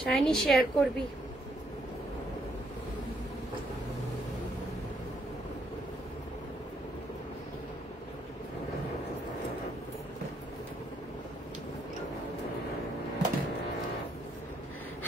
Shiny share করবি?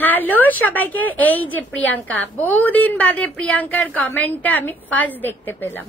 Hello সবাইকে, এই যে প্রিয়াঙ্কা, বহুদিন বাদে প্রিয়াঙ্কার কমেন্টটা আমি ফার্স্ট দেখতে পেলাম।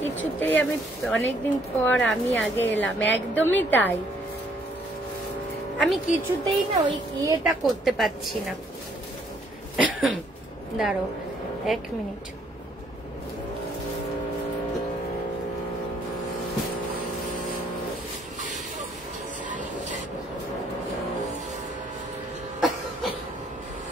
কিছুতেই আমি অনেকদিন পর আমি আগে এলাম, একদমই তাই। আমি কিছুতেই না ওই ইয়েটা করতে পারছি না। দাঁড়ো 1 মিনিট।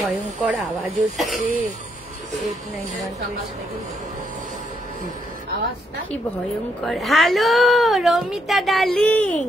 ভয়ঙ্কর আওয়াজ হচ্ছে, কি ভয়ঙ্কর। হ্যালো রমিতা ডার্লিং,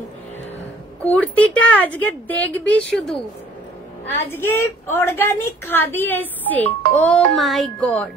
কুর্তিটা আজকে দেখবি শুধু, আজকে অর্গানিক খাদি এসছে। ও মাই গড,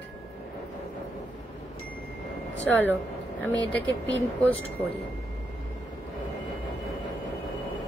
চলো আমি এটাকে পিন পোস্ট করি।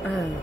হ্যাঁ,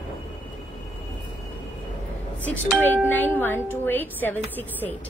6289128768।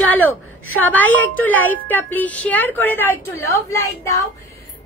চলো সবাই একটু লাইভটা প্লিজ শেয়ার করে দাও, একটু লাভ লাইক দাও।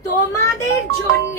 তোমাদের জন্য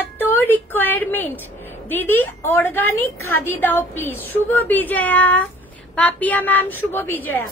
এত রিকোয়ারমেন্ট, দিদি অর্গানিক খাদি দাও প্লিজ। শুভ বিজয়া, পাপিয়া ম্যাম শুভ বিজয়া,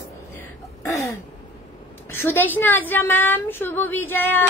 সুদেশনা আজরা ম্যাম শুভ বিজয়া।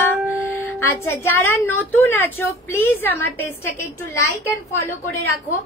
আচ্ছা, যারা নতুন আছো প্লিজ আমার পেজটাকে একটু লাইক এন্ড ফলো করে রাখো।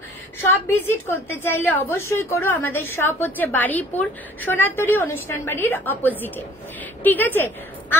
সব ভিজিট করতে চাইলে অবশ্যই করো। আমাদের শপ হচ্ছে বারুইপুর সোনাতরি অনুষ্ঠান বাড়ির অপোজিটে, ঠিক আছে?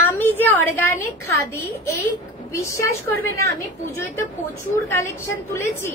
আমি যে অর্গানিক খাদি, এই বিশ্বাস করবে না, আমি পুজোয় তো প্রচুর কালেকশন তুলেছি,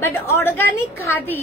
বাট অর্গানিক খাদি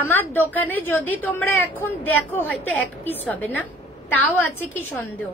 আমার দোকানে যদি তোমরা এখন দেখো হয়তো 1 পিস হবে না, তাও আছে কি সন্দেহ,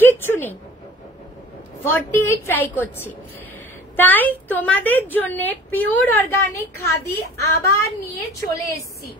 কিচ্ছু নেই। 48 ট্রাই করছি, তাই তোমাদের জন্য পিওর অর্গানিক খাদি আবার নিয়ে চলে এসছি।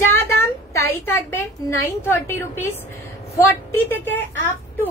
যা দাম তাই থাকবে, 930 রুপিস, 40 থেকে আপ টু।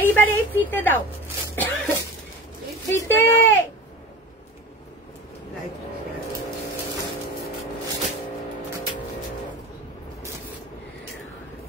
এইবার এই ফিতে দাও, ফিতে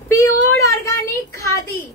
pure organic khadi,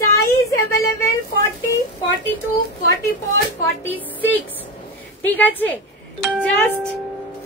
size available 40, 42, 44, 46, ঠিক আছে? জাস্ট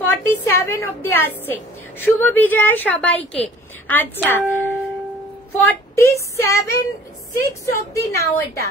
47 অব্দি আসছে। শুভ বিজয় সবাইকে। আচ্ছা, 47, 6 অব্দি নাও। এটা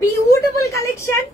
বিউটিফুল কালেকশন,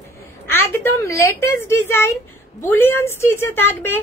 একদম লেটেস্ট ডিজাইন, বুলিয়ন স্টিচে থাকবে,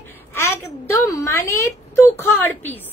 একদম মানে তুখর পিস।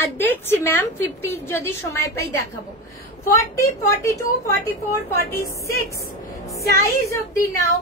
আর দেখছি ম্যাম 50 যদি সময় পাই দেখাবো। 40, 42, 44, 46 সাইজ অব্দি নাও।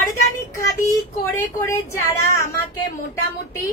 অর্গানিক খাদি করে করে যারা আমাকে মোটামুটি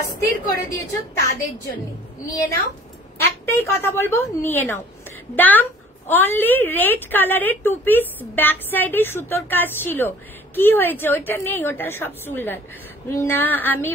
অস্থির করে দিয়েছো তাদের জন্য নিয়ে নাও। একটাই কথা বলবো, নিয়ে নাও। দাম অনলি রেড কালারের 2 পিস, ব্যাক সাইডে সুতোর কাজ ছিল। কি হয়েছে? ওইটা নেই, ওটা সব সুন্দর না। আমি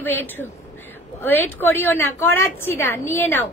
ওয়েট করিও না, করাচ্ছি না, নিয়ে নাও।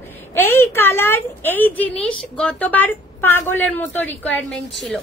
এই কালার, এই জিনিস গতবার পাগলের মতো রিকোয়ারমেন্ট ছিল,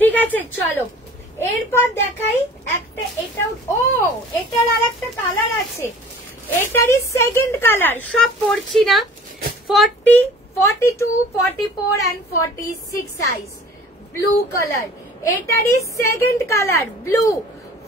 ঠিক আছে? চলো এরপর দেখাই একটা। এটাও, ও এটার আর একটা কালার আছে, এটারই সেকেন্ড কালার। সব পড়ছি না। 40, 42, 44 and 46 সাইজ, ব্লু কালার। এটারই সেকেন্ড কালার ব্লু।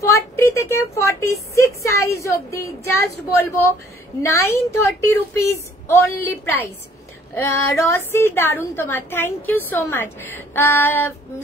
40 থেকে 46 সাইজ অব্দি জাস্ট বলবো 930 রুপিস অনলি প্রাইস। রসি দারুন তোমার, thank you so much.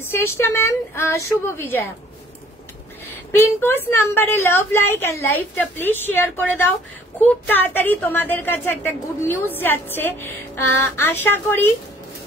Shreshtha ma'am শুভ বিজয়া। পিনপোস্ট নাম্বারে লাভ লাইক এন্ড লাইভটা প্লিজ শেয়ার করে দাও। খুব তাড়াতাড়ি তোমাদের কাছে একটা গুড নিউজ যাচ্ছে, আশা করি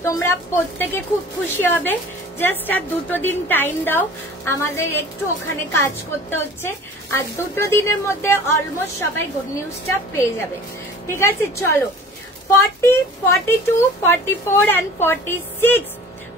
তোমরা প্রত্যেকে খুব খুশি হবে। জাস্ট আর 2 দিন টাইম দাও, আমাদের একটু ওখানে কাজ করতে হচ্ছে, আর 2 দিনের মধ্যে অলমোস্ট সবাই গুড নিউজটা পেয়ে যাবে, ঠিক আছে? চলো 40, 42, 44 and 46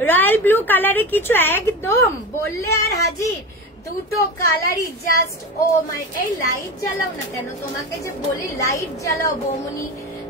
রয়্যাল ব্লু কালারে কিছু একদম বললে আর হাজির। দুটো কালারই জাস্ট ও মাই। এই লাইট জ্বালাও না কেন, তোমাকে যে বলি লাইট জ্বালাও বৌমনি,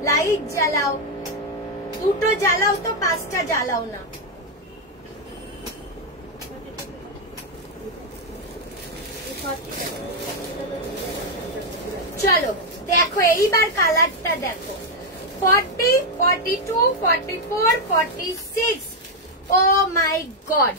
লাইট জ্বালাও, দুটো জ্বালাও তো, পাঁচটা জ্বালাও না। চলো দেখো এইবার কালারটা দেখো, 40, 42, 44, 46। ও মাই গড,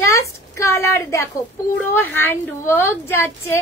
জাস্ট কালার দেখো, পুরো হ্যান্ড ওয়ার্ক যাচ্ছে,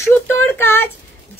সুতোর কাজ,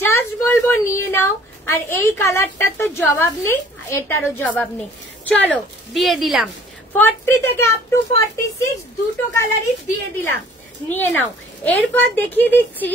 জাস্ট বলবো নিয়ে নাও। আর এই কালারটা তো জবাব নেই, এটারও জবাব নেই। চলো দিয়ে দিলাম 40 থেকে আপ টু 46, দুটো কালারই দিয়ে দিলাম, নিয়ে নাও। এরপর দেখিয়ে দিচ্ছি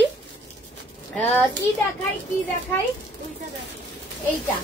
কি দেখাই, কি দেখাই, এইটা।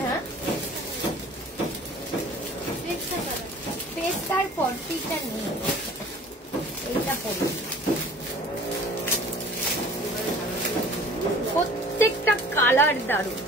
হ্যাঁ পেস্টার 40টা নিয়ে এইটা পড়ি। প্রত্যেকটা কালার দারুন।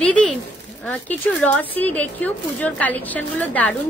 দিদি কিছু র সিল্ক দেখিও, পুজোর কালেকশন গুলো দারুন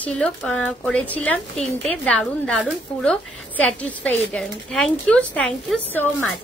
ছিল, করেছিলাম তিনটে, দারুন দারুন, পুরো satisfied. Thank you so much.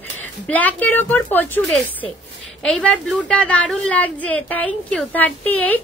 Black এর ওপর প্রচুর এসছে, এইবার ব্লুটা দারুন লাগছে, থ্যাংক ইউ। 38,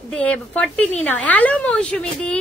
40 নিয়ে নাও। হ্যালো মৌসুমি দি,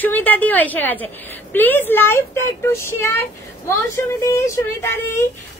সুমিতা দিও এসে গেছে। প্লিজ লাইভটা একটু শেয়ার। মৌসুমি দি, সুমিতা দি,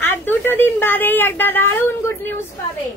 আর দুটো দিন বাদেই একটা দারুন গুড নিউজ পাবে।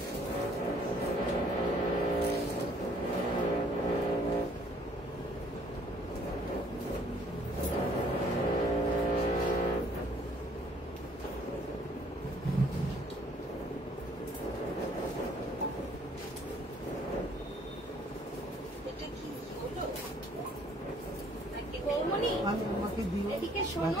এদিকে শোনো,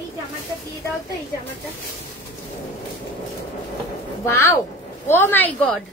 এই জামাটা দিয়ে দাও তো, এই জামাটা। Wow, O my god,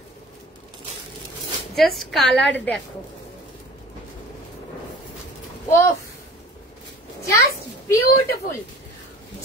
just colour দেখো, ওফ, জাস্ট বিউটিফুল,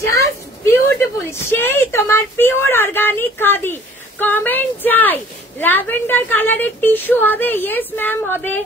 জাস্ট বিউটিফুল। সেই তোমার পিওর অর্গানিক খাদি। কমেন্ট চাই। ল্যাভেন্ডার কালারের টিস্যু হবে? ইয়েস ম্যাম হবে।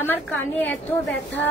আমার কানে এত ব্যথা,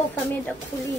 ওফ, আমি এটা খুলি,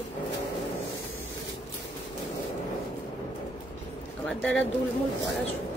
আমার দ্বারা দুলমুল পড়াশোনা,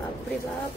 বাপরে বাপ।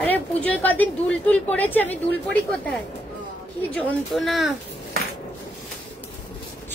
আরে পুজোয় কদিন দুল টুল পড়েছে, আমি দুল পড়ি কোথায়, কি যন্ত্রণা।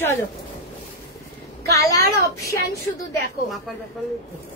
চলো কালার অপশন শুধু দেখো,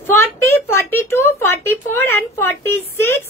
40, 42, 44 and 46,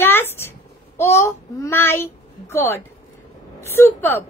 just oh my god, super.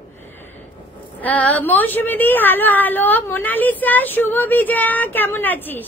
Mousumi দি হ্যালো হ্যালো। মোনালিসা, শুভ বিজয়া, কেমন আছিস?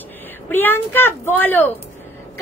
প্রিয়াঙ্কা বলো,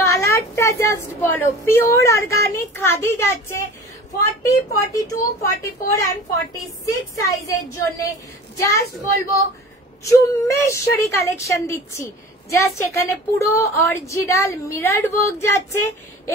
কালারটা জাস্ট বলো। পিওর অর্গানিক খাদি যাচ্ছে 40, 42, 44 and 46 সাইজের জন্য। জাস্ট বলবো চুম্মেশ্বরী কালেকশন দিচ্ছি। জাস্ট এখানে পুরো অরিজিনাল মিরর ওয়ার্ক যাচ্ছে,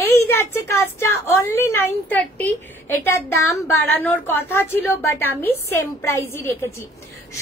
এই যাচ্ছে কাজটা অনলি 930। এটার দাম বাড়ানোর কথা ছিল, বাট আমি সেম প্রাইসই রেখেছি।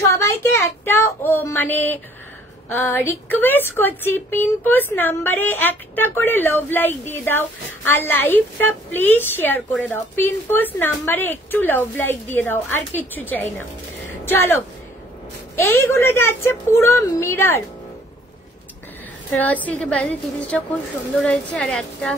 সবাইকে একটা মানে রিকোয়েস্ট করছি, পিনপোস্ট নাম্বারে একটা করে লাভ লাইক দিয়ে দাও, আর লাইভটা প্লিজ শেয়ার করে দাও। পিনপোস্ট নাম্বারে একটু লাভ লাইক দিয়ে দাও, আর কিচ্ছু চাই না। চলো, এইগুলো যাচ্ছে পুরো মিরর। রসিলকে বাজে 30টা খুব সুন্দর হয়েছে, আর একটা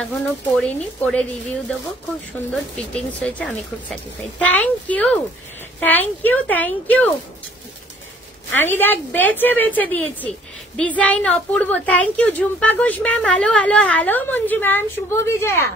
এখনো পরিনি, পরে রিভিউ দেবো। খুব সুন্দর ফিটিংস হয়েছে, আমি খুব satisfied. Thank you, thank you, thank you. আমি দেখ বেছে বেছে দিয়েছি, ডিজাইন অপূর্ব। Thank you Jhumpa Ghosh ma'am, hello hello hello. Manju ma'am, শুভ বিজয়া।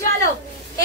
চলো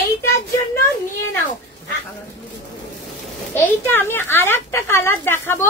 এইটার জন্য নিয়ে নাও। এইটা আমি আর একটা কালার দেখাবো,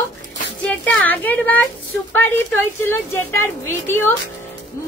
যেটা আগের বার সুপার হিট হয়েছিল, যেটার video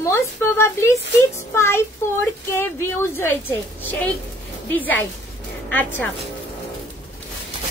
most probably 654K views হয়েছে, সেই ডিজাইন। আচ্ছা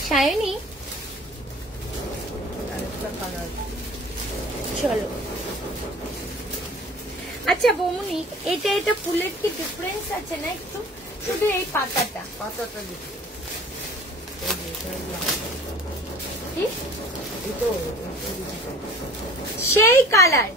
সায়নী, চলো। আচ্ছা বৌমনি, এটা ফুলের কি ডিফারেন্স আছে না একটু? শুধু এই পাতাটা সেই কালার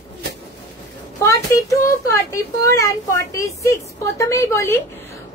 42, 44 and 46। প্রথমেই বলি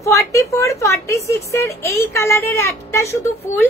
44, 46 এর এই কালারের একটা শুধু ফুল,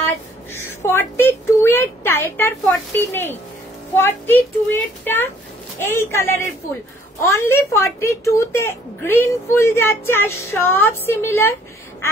আর 42 এরটা, এটার 40 নেই, 42 এরটা এই কালারের ফুল। অনলি 42 তে গ্রিন ফুল যাচ্ছে আর সব সিমিলার,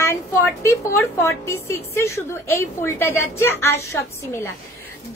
এন্ড 44, 46 এ শুধু এই ফুলটা যাচ্ছে আর সব সিমিলার।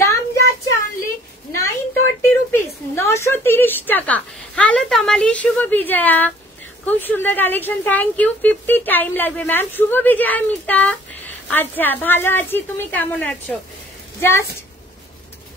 দাম যাচ্ছে অনলি 930 রুপিস, 930 টাকা। হ্যালো তামালি, শুভ বিজয়া, খুব সুন্দর কালেকশন, থ্যাংক ইউ। 50 টাইম লাগবে ম্যাম। শুভ বিজয়া মিতা, আচ্ছা ভালো আছি, তুমি কেমন আছো? Just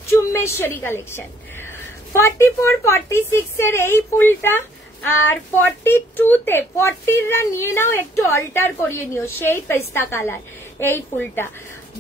চুম্বেশ্বরী collection. 44, 46 এর এই ফুলটা, আর 42 তে 40রা নিয়ে নাও, একটু অল্টার করিয়ে নিও, সেই পেস্তা কালার এই ফুলটা।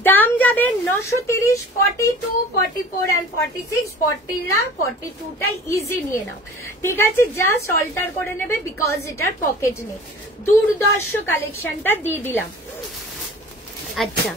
দাম যাবে 930। 42, 44 and 46, 40রা 42টাই ইজি নিয়ে নাও, ঠিক আছে? জাস্ট অল্টার করে নেবে, বিকজ এটার পকেট নেই। দুর্দর্শ কালেকশনটা দিয়ে দিলাম। আচ্ছা,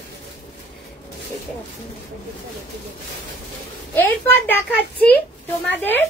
এরপর দেখাচ্ছি তোমাদের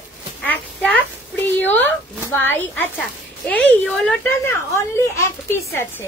একটা প্রিয় আচ্ছা, এই ইয়েলোটা না অনলি এক পিস আছে,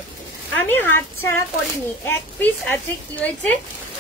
আমি হাতছাড়া করিনি, এক পিস আছে। কি হয়েছে,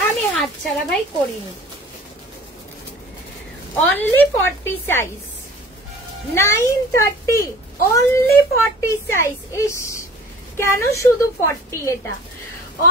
আমি হাতছাড়া ভাই করিনি। Only 40 size, 930, only 40 size. ইস, কেন শুধু 40? এটা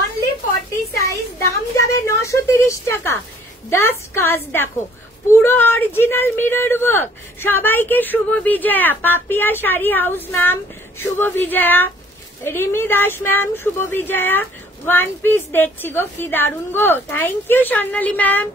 অনলি 40 সাইজ, দাম যাবে 930 টাকা। ডাস্ট কাজ দেখো, পুরো অরিজিনাল মিরর ওয়ার্ক। সবাইকে শুভ বিজয়া। পাপিয়া শাড়ি হাউস ম্যাম শুভ বিজয়া। রিমি দাস ম্যাম শুভ বিজয়া। ওয়ান পিস দেখছি গো, কি দারুন গো, thank you Swarnali ma'am.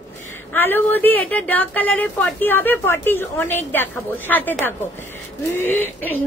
Hello বৌদি, এটা ডার্ক কালারে 40 হবে, 40 অনেক দেখাবো, সাথে থাকো।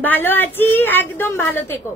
ভালো আছি, একদম ভালো থেকো।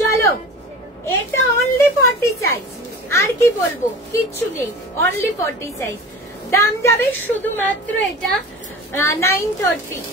চলো, এটা অনলি 40 সাইজ, আর কি বলবো, কিচ্ছু নেই, অনলি 40 সাইজ। দাম যাবে শুধুমাত্র এটা 930।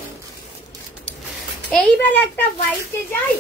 এইবার একটা হোয়াইটে যাই,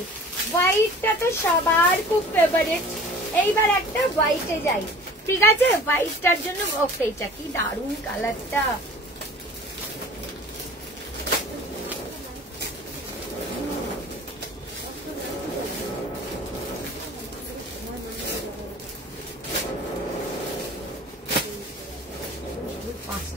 হোয়াইটটা তো সবার খুব ফেভারিট। এইবার একটা হোয়াইটে যাই, ঠিক আছে? হোয়াইটটার জন্য এটা কি দারুণ কালারটা,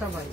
সময়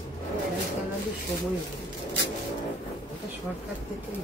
ওটা সরকার থেকেই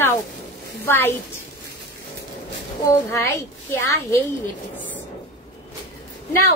नाउ वाइट। ओ भाई क्या है ये पीस? नाउ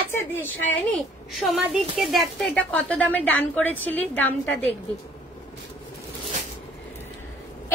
আচ্ছা শায়নি, সমাধিকে দেখতে এটা কত দামে দান করেছিলি, দামটা দেখবি।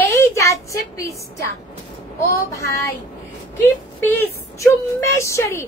এই যাচ্ছে পিসটা, ও ভাই কি piece, Chumbeshwari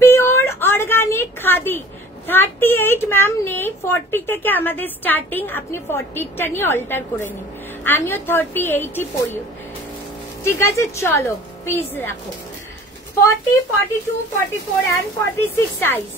pure organic khadi. 38 ma'am নেই, 40 থেকে আমাদের স্টার্টিং, আপনি 40টা নিয়ে অল্টার করে নিন, আমিও 38ই পড়ি, ঠিক আছে? চলো পিস দেখো, 40, 42, 44 and 46 সাইজ।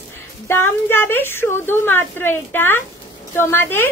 দাম যাবে শুধুমাত্র এটা তোমাদের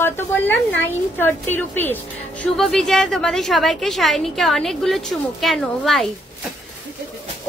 কত বললাম, 930 রুপিস। শুভ বিজয় তোমাদের সবাইকে, শাইনিকে অনেকগুলো চুমু। কেন ভাই?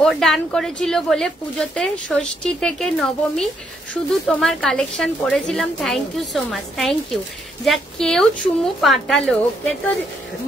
ও ডান করেছিল বলে পুজোতে ষষ্ঠী থেকে নবমী শুধু তোমার কালেকশন পড়েছিলাম। Thank you so much, thank you. যা কেউ চুমু পাঠালো, ওকে তো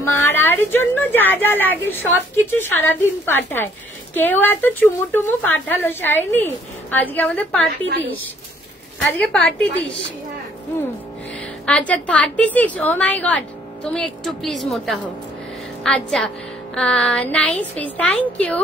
মারার জন্য যা যা লাগে সবকিছু সারাদিন পাঠায়, কেউ এত চুমু টুমু পাঠালো। শাইনি আজকে আমাদের পার্টি দিস, আজকে পার্টি দিস। আচ্ছা 36, ও মাই গড, তুমি একটু প্লিজ মোটা হও। আচ্ছা নাইস প্লিজ, থ্যাংক ইউ।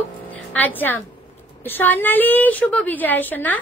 আচ্ছা স্বর্ণালী শুভ বিজয় সোনা,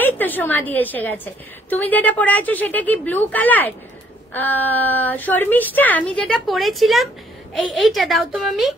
এই তো সমাধি এসে গেছে। তুমি যেটা পরে আছো সেটা কি ব্লু কালার? শর্মিষ্ঠা, আমি যেটা পরেছিলাম এইটা দাও তো মামি।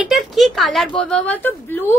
এটা কি কালার বলবো বলতো? ব্লু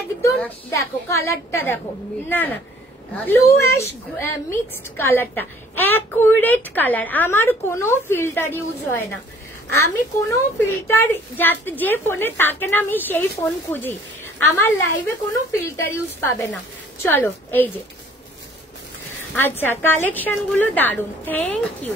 একদম, দেখো কালারটা দেখো, না না ব্লু অ্যাশ মিক্সড কালারটা, অ্যাকুরেট কালার। আমার কোনো ফিল্টার ইউজ হয় না, আমি কোনো ফিল্টার যে ফোনে থাকে না আমি সেই ফোন খুঁজি, আমার লাইভে কোনো ফিল্টার ইউজ পিস পাবে না। চলো এই যে, আচ্ছা কালেকশন গুলো দারুন, থ্যাংক ইউ।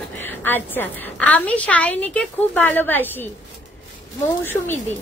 আচ্ছা আমি সায়নীকে খুব ভালোবাসি, মৌসুমি দি।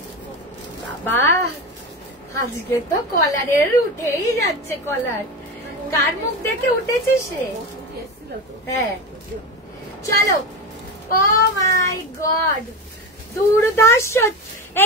বাবা আজকে তো কলারের উঠেই যাচ্ছে, কলার কার মুখ দেখে উঠেছে সে? হ্যাঁ চলো। ও মাই গড দুর্ধর্ষ,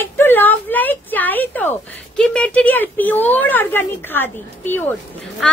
একটু লাভ লাইক চাই তো। কি material? Pure organic khadi, pure.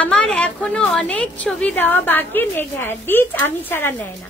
আমার এখনো অনেক ছবি দেওয়া বাকি, হ্যাঁ দিচ আমি ছাড়া নেয় না।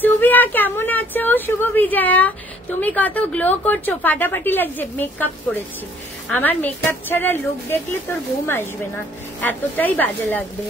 সুবিয়া কেমন আছো? শুভ বিজয়া, তুমি কত গ্লো করছো, ফাটাফাটি লাগছে। মেকআপ করেছি, আমার মেকআপ ছাড়া লুক দেখলে তোর ঘুম আসবে না, এতটাই বাজে লাগবে।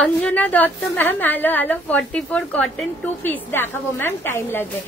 Anjana Dutta ma'am hello hello. 44 cotton 2 piece দেখাবো ম্যাম, টাইম লাগবে।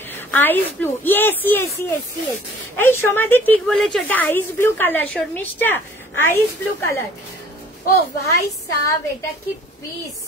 Ice blue, yes yes yes yes. এই সমাধি ঠিক বলেছো, এটা ice blue colour. Sharmistha ice blue colour. ও ভাই সাব, এটা কি পিস,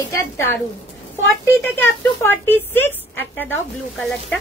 এটা দারুন। 40 থেকে আপ টু 46। একটা দাও ব্লু কালারটা,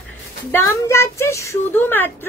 দাম যাচ্ছে শুধুমাত্র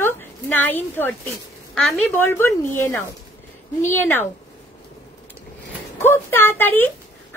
930। আমি বলবো নিয়ে নাও, নিয়ে নাও খুব তাড়াতাড়ি।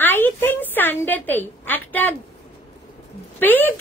আই থিঙ্ক সানডেতেই একটা বিগ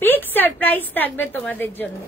বিগ সারপ্রাইজ থাকবে তোমাদের জন্য।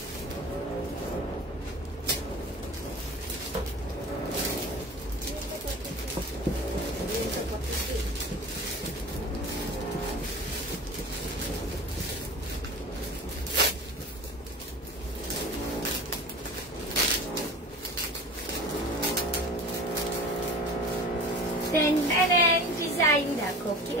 ডিজাইন দেখো, কে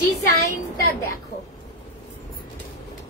ডিজাইনটা দেখো,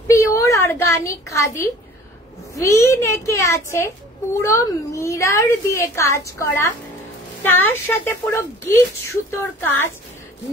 পিওর অর্গানিক খাদি, ভি নেকে আছে, পুরো মিরর দিয়ে কাজ করা, তার সাথে পুরো গিট সুতোর কাজ।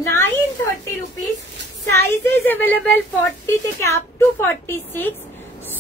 930 রুপিস। সাইজেস অ্যাভেলেবেল 40 থেকে আপ টু 46।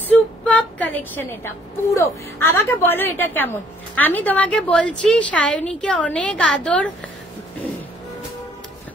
সুপার কালেকশন এটা পুরো। আমাকে বলো এটা কেমন? আমি তোমাকে বলছি সায়নীকে অনেক আদর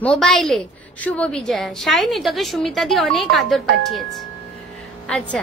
মোবাইলে। শুভ বিজয়া, সায়নী তোকে সুমিতা দি অনেক আদর পাঠিয়েছে। আচ্ছা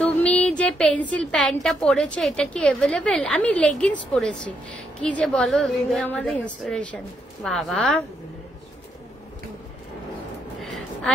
তুমি যে পেন্সিল প্যান্টটা পরেছো এটা কি অ্যাভেলেবেল? আমি লেগিংস পরেছি। কি যে বলো, তুমি আমাদের ইন্সপিরেশন। বাবা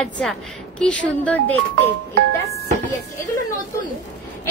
আচ্ছা কি সুন্দর দেখতে, এটা সিরিয়াস। এগুলো নতুন,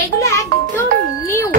এগুলো একদম নিউ,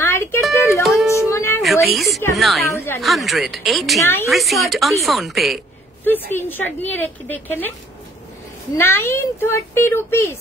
মার্কেটে লঞ্চ মনে হয়েছে কি আমি তাও জানি না। 980 রিসিভড অন ফোন পে। তুই স্ক্রিনশট নিয়ে দেখে নে। 930 রুপিস।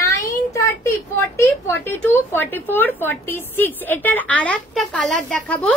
930, 40, 42, 44, 46। এটার আর একটা কালার দেখাবো,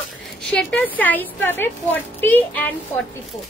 সেটা সাইজ পাবে 40 and 44।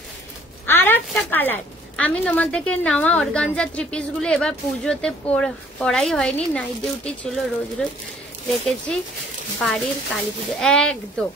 আর একটা কালার। আমি তোমাদেরকে নেওয়া অর্গানজা 3 পিস গুলো এবার পুজোতে পড়াই হয়নি, নাইট ডিউটি ছিল, রোজ রোজ রেখেছি। বাড়ির কালী পুজো, একদম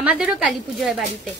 আমাদেরও কালী পুজো হয় বাড়িতে।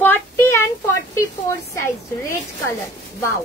40 and 44 size, red colour. Wow,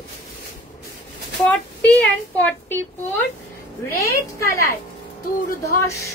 40 and 44 red colour, দুর্ধর্ষ,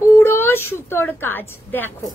পুরো সুতোর কাজ দেখো,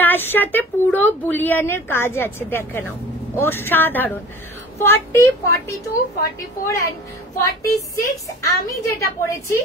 তার সাথে পুরো বুলিয়ানের কাজ আছে, দেখে নাও, অসাধারণ। 40, 42, 44 and 46 আমি যেটা পরেছি,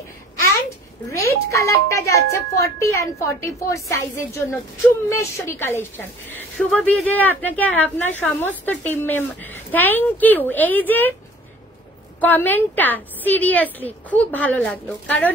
এন্ড রেড কালারটা যাচ্ছে 40 and 44 সাইজের জন্য। চুম্বেশ্বরী কালেকশন। শুভ বিজয় আপনাকে আর আপনার সমস্ত টিম মেম্বার থ্যাংক ইউ। এই যে কমেন্টটা সিরিয়াসলি খুব ভালো লাগলো, কারণ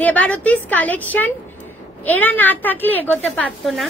দেবারতীস কালেকশন এরা না থাকলে এগোতে পারতো না,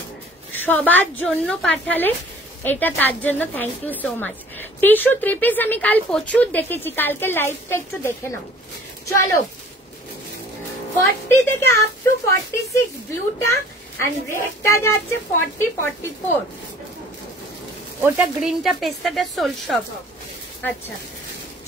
সবার জন্য পাঠালে এটা, তার জন্য thank you so much. Tissue 3 piece আমি কাল প্রচুর দেখেছি, কালকে লাইভটা একটু দেখে নাও। চলো 40 থেকে আপ টু 46 ব্লুটা, এন্ড রেডটা যাচ্ছে 40, 44। ওটা গ্রিনটা, পেস্তাটা সোল সব। আচ্ছা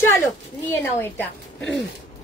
চলো নিয়ে নাও এটা,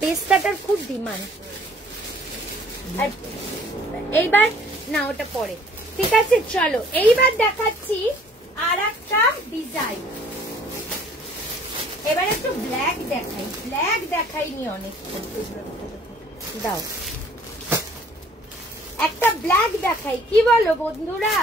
পেস্তাটার খুব ডিমান্ড। এইবার না ওটা পরে, ঠিক আছে। চলো এইবার দেখাচ্ছি আর একটা ডিজাইন। এবার একটু ব্ল্যাক দেখাই, ব্ল্যাক দেখাইনি অনেক। দাও একটা ব্ল্যাক দেখাই, কি বলো বন্ধুরা?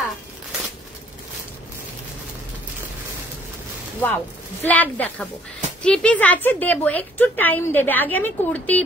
ওয়াও, ব্ল্যাক দেখাবো। 3 পিস আছে, দেবো, একটু টাইম দেবে। আগে আমি কুর্তি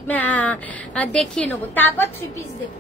দেখিয়ে নেবো, তারপর 3 পিস দেবো।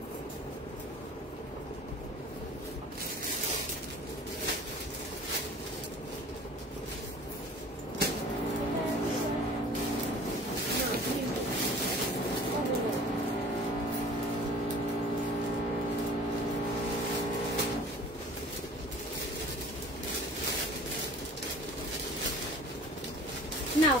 নাও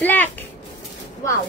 ব্ল্যাক, ওয়াও,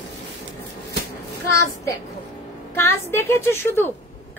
কাজ দেখো, কাজ দেখেছো, শুধু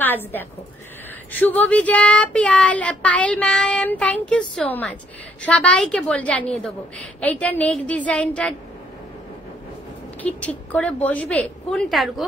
কাজ দেখো। শুভ বিজয়া Payel ma'am, thank you so much. সবাইকে জানিয়ে দেবো এইটা নেক ডিজাইনটা কি ঠিক করে বসবে, কোনটার গো?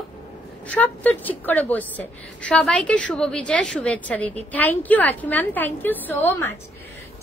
সব তো ঠিক করে বসছে। সবাইকে শুভ বিজয়া শুভেচ্ছা দিদি। Thank you Akhi ma'am, thank you so much.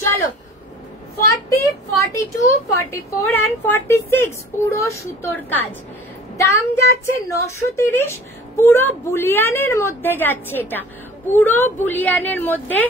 চলো 40, 42, 44 and 46 পুরো সুতোর কাজ, দাম যাচ্ছে 930, পুরো বুলিয়ানের মধ্যে যাচ্ছে। এটা পুরো বুলিয়ানের মধ্যে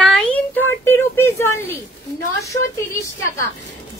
930 রুপিস অনলি, 930 টাকা।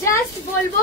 জাস্ট বলবো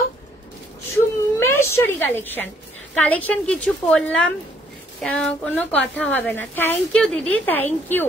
সুমেশ্বরী কালেকশন, কালেকশন কিছু পরলাম কোনো কথা হবে না। থ্যাংক ইউ দিদি, থ্যাংক ইউ।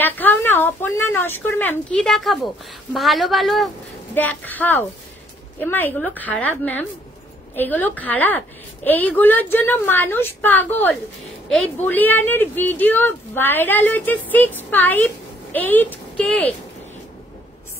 দেখাও না অপর্ণা নস্কর ম্যাম, কি দেখাবো? ভালো ভালো দেখাও। এমা এগুলো খারাপ ম্যাম, এগুলো খারাপ, এইগুলোর জন্য মানুষ পাগল। এই বুলিয়ানের ভিডিও ভাইরাল হয়েছে 658K,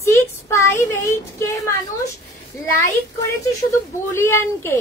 658K মানুষ লাইক করেছে শুধু বুলিয়ানকে।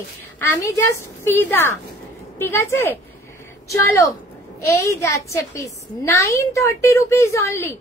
আমি জাস্ট ফিদা, ঠিক আছে? চলো এই যাচ্ছে পিস 930 রুপিস অনলি,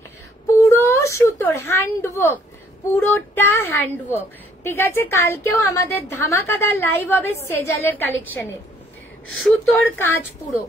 পুরো সুতোর হ্যান্ডওয়ার্ক, পুরোটা হ্যান্ডওয়ার্ক, ঠিক আছে? কালকেও আমাদের ধামাকাদার লাইভ হবে সেজালের কালেকশনের, সুতোর কাজ পুরো।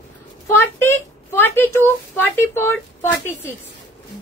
40, 42, 44, 46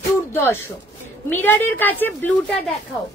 দুর্দর্শ। মিররের কাছে ব্লুটা দেখাও,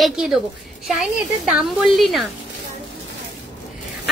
দেখিয়ে দেবো। শাইনি এটার দাম বললি না।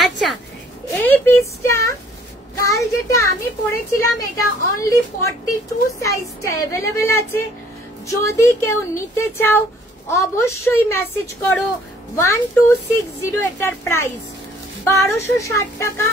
আচ্ছা এই পিসটা কাল যেটা আমি পরেছিলাম এটা অনলি 42 সাইজটা অ্যাভেলেবেল আছে। যদি কেউ নিতে চাও অবশ্যই মেসেজ করো 1260, এটার প্রাইস 1260 টাকা।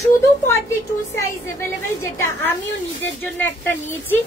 শুধু 42 সাইজ অ্যাভেলেবেল, যেটা আমিও নিজের জন্য একটা নিয়েছি,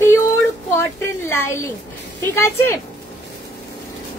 পিওর কটন লাইলিং, ঠিক আছে?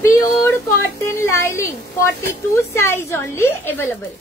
Pure cotton লাইলিং 42 size only available.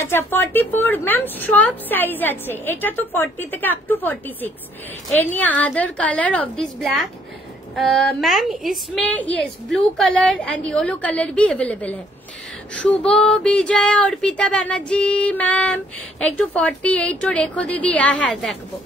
अच्छा 44 मैम शॉप साइज আছে, এটা তো 40 থেকে up to 46। Any other colour of this black ma'am, इसमें yes blue colour and yellow colour भी अवेलेबल है। शुभ विजय और पिता बैनर्जी मैम একটু 48 ও রেখো দিদি। হ্যাঁ দেখবো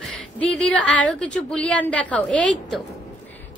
দিদির আরো কিছু বুলিয়ান দেখাও। এই তো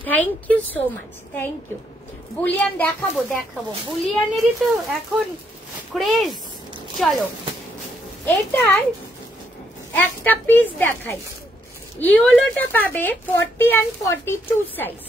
thank you so much, thank you. বুলিয়ান দেখাবো, দেখাবো, বুলিয়ানেরই তো এখন ক্রেজ। চলো এটার একটা পিস দেখাই। ইয়েলোটা পাবে 40 and 42 সাইজ।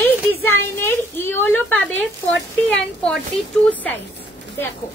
এই ডিজাইনের ইয়েলো পাবে 40 and 42 সাইজ। দেখো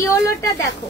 ইয়েলোটা দেখো,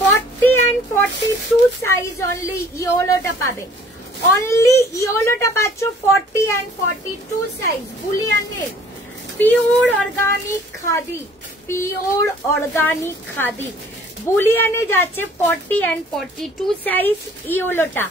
40 and 42 সাইজ অনলি ইয়েলোটা পাবে। অনলি ইয়েলোটা পাচ্ছ 40 and 42 সাইজ। বুলিয়ানের pure organic khadi, pure organic khadi বুলিয়ানে যাচ্ছে 40 and 42 সাইজ। ইয়েলোটা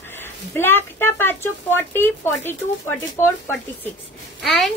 ব্ল্যাকটা পাচ্ছ 40, 42, 44, 46 এন্ড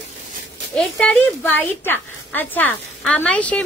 এটারই হোয়াইটটা। আচ্ছা আমায় সে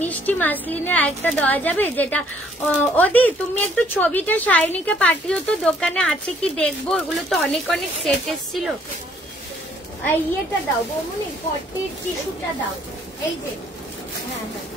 মিষ্টি মাসলিনের একটা দেওয়া যাবে যেটা? ওদি তুমি একটু ছবিটা শাইনিকে পাঠিও তো, দোকানে আছে কি দেখবো। এগুলো তো অনেক অনেক সেট এসেছিল। ইয়েটা দাও বৌমনি, 40 টিস্যুটা দাও। এই যে হ্যাঁ হ্যাঁ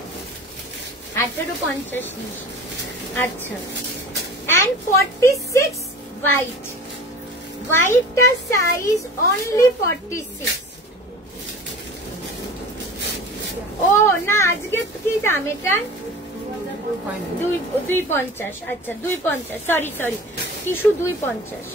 1850। আচ্ছা এন্ড 46 হোয়াইট, হোয়াইটটা সাইজ অনলি 46। ও না আজকে কি দাম এটা? 250। আচ্ছা 250, সরি সরি টিস্যু 250।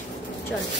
চলো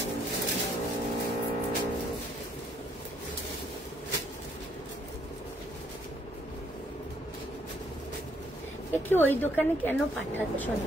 কি ওই দোকানে কেন পাঠাচ্ছ না?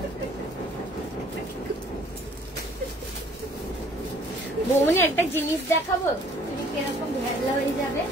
বৌমনি একটা জিনিস দেখাবো, তুমি কিরকম ভেড়লা হয়ে যাবে।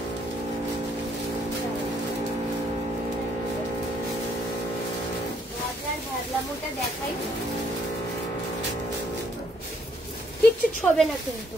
ভেড়লামোটা দেখাই, কিচ্ছু ছবে না কিন্তু,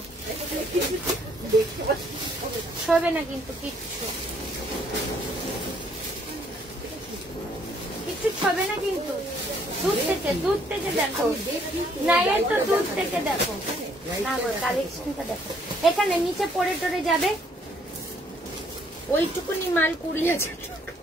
ছবে না কিন্তু কিচ্ছু ছবে না কিন্তু। দূর থেকে দেখো, নাইয়ের তো দূর থেকে দেখো না, কালেকশনটা দেখো। এখানে নিচে পড়ে টরে যাবে, ওইটুকুনি মাল 20,000 টাকা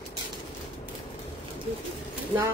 না,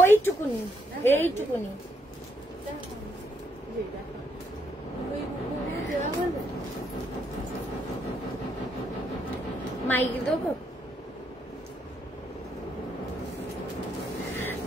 ওইটুকুনি, এইটুকুনি। মাইক দেবো,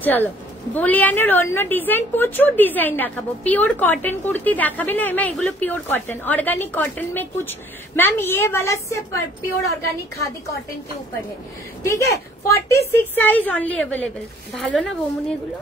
চলো। বুলিয়ানের অন্য ডিজাইন, প্রচুর डिजाइन দেখাবো। प्योर कॉटन कुर्ती দেখাবে না এমা, এগুলো प्योर कॉटन, ऑर्गेनिक कॉटन में कुछ मैम ये वाला से प्योर ऑर्गेनिक खादी कॉटन के ऊपर है, ठीक है। 46 साइज ओनली अवेलेबल। ভালো না বৌমনি এগুলো?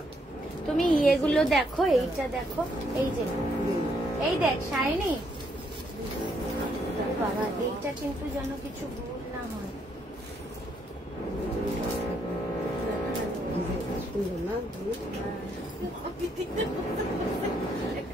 তুমি এগুলো দেখো, এইটা দেখো, এই যে এই দেখ শাইনি বাবা, এইটা কিন্তু যেন কিছু ভুল না হয়।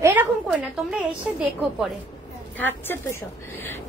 এরকম করে না, তোমরা এসে দেখো পরে, থাকছে তো সব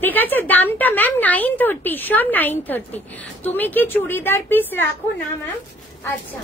ঠিক আছে। দামটা ম্যাম 930, সব 930। তুমি কি চুড়িদার পিস রাখো না ম্যাম? আচ্ছা,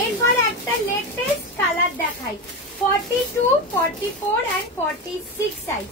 এরপর একটা লেটেস্ট কালার দেখাই, 42, 44 and 46 সাইজ।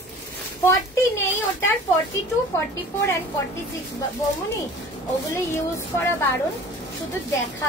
40 নেই ওটার, 42, 44 and 46। বৌমনি ওগুলো ইউজ করা বারণ, শুধু দেখা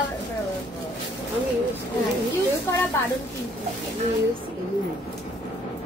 ইউজ করা বারণ কিন্তু।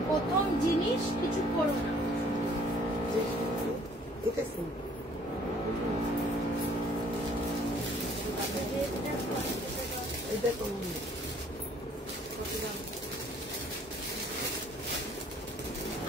প্রথম জিনিস কিছু করো না,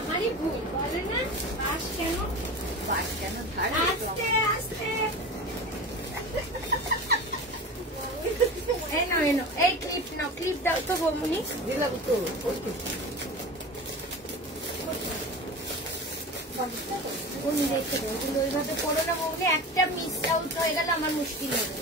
আমারই ভুল বলে না, বাস কেন আস্তে আস্তে। এনো এই ক্লিপ নাও, ক্লিপ দাও তো বৌমনি। দিলাম তো, ওইভাবে করো না বৌমনি, একটা মিস আউট হয়ে গেল আমার মুশকিল হবে।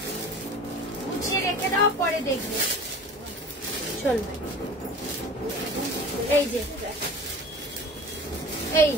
গুছিয়ে রেখে দাও, পরে দেখবে। চল, এই যে এই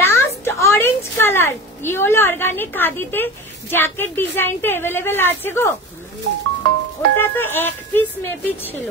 রাস্ট অরেঞ্জ কালার, ये হলো অর্গানিক খাদিতে জ্যাকেট ডিজাইনটা अवेलेबल আছে গো। ওটা তো এক পিস মেবি ছিল,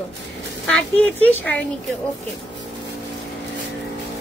পাঠিয়েছি শায়নিকে। ওকে,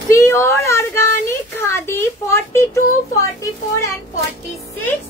পিওর অর্গানিক খাদি 42, 44 and 46।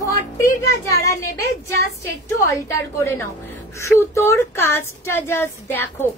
40টা যারা নেবে জাস্ট একটু অল্টার করে নাও, সুতোর কাজটা জাস্ট দেখো,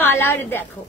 কালার দেখো।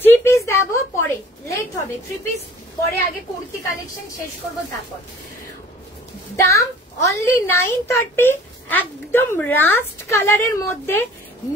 3 পিস দেবো পরে, লেট হবে। 3 পিস পরে, আগে কুর্তি কালেকশন শেষ করবো তারপর। দাম অনলি 930। একদম রাস্ট কালারের মধ্যে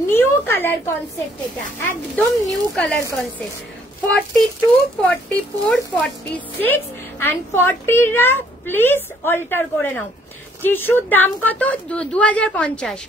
নিউ কালার কনসেপ্ট, এটা একদম নিউ কালার কনসেপ্ট। 42, 44, 46 and 40রা প্লিজ অল্টার করে নাও। টিস্যুর দাম কত? 2050।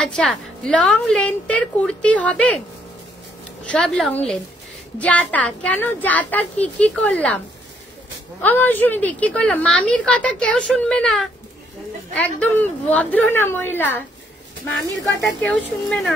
আচ্ছা, লং লেন্থের কুর্তি হবে, সব লং লেন্থ। জাতা কেন? জাতা কি করলাম? ও মৌসুমীদি কি করলাম? মামির কথা কেউ শুনবে না, একদম ভদ্র না মহিলা, মামির কথা কেউ শুনবে না।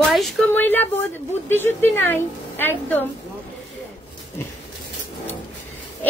বয়স্ক মহিলা, বুদ্ধি শুদ্ধি নাই একদম।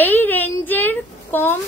এই রেঞ্জের কম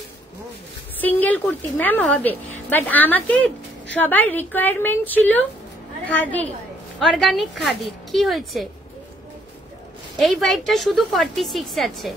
সিঙ্গেল কুর্তি ম্যাম হবে, বাট আমাকে সবার রিকোয়ারমেন্ট ছিল খাদি, অর্গানিক খাদির। কি হয়েছে? এই হোয়াইটটা শুধু 46 আছে।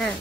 হ্যাঁ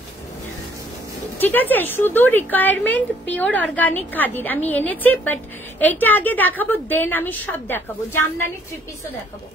ঠিক আছে, শুধু রিকোয়ারমেন্ট পিওর অর্গানিক খাদির আমি এনেছি, বাট এইটা আগে দেখাবো, দেন আমি সব দেখাবো। জামদানি 3 পিসও দেখাবো,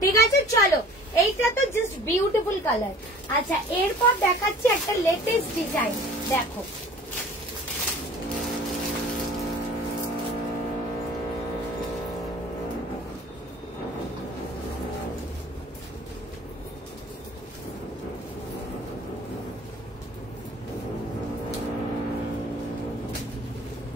ঠিক আছে। চলো, এইটা তো জাস্ট বিউটিফুল কালার। আচ্ছা, এরপর দেখাচ্ছি একটা লেটেস্ট ডিজাইন, দেখো।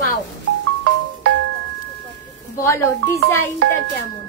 ওয়াও, বলো ডিজাইনটা কেমন?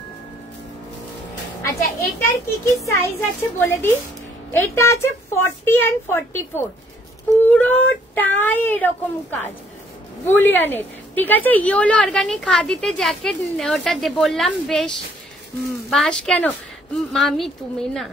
আচ্ছা এটার কি কি সাইজ আছে বলে দিই। এটা আছে 40 and 44, পুরোটাই এরকম কাজ বুলিয়ানের, ঠিক আছে। ইয়োলো অর্গানিক খাদিতে জ্যাকেট, ওটা বললাম বেশ বাস কেন মামি তুমি না,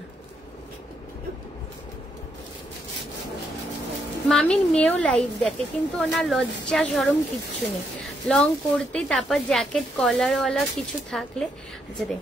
মামির মেয়েও লাইভ দেখে কিন্তু ওনার লজ্জা শরম কিচ্ছু নেই, লং করতে তারপর জ্যাকেট কলারওয়ালা কিছু থাকলে। আচ্ছা দে,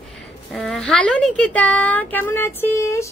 হ্যালো নিকিতা কেমন আছিস?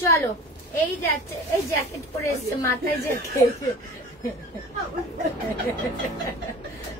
চলো এই যাচ্ছে, এই জ্যাকেট পরে এসছে, মাথায় জ্যাকেট,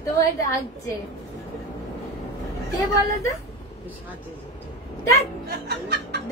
তোমায় ডাকছে কে বলো তো?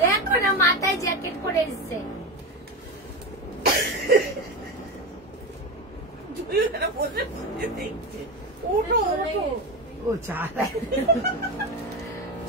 দেখো না মাথায় জ্যাকেট পরে এসছে।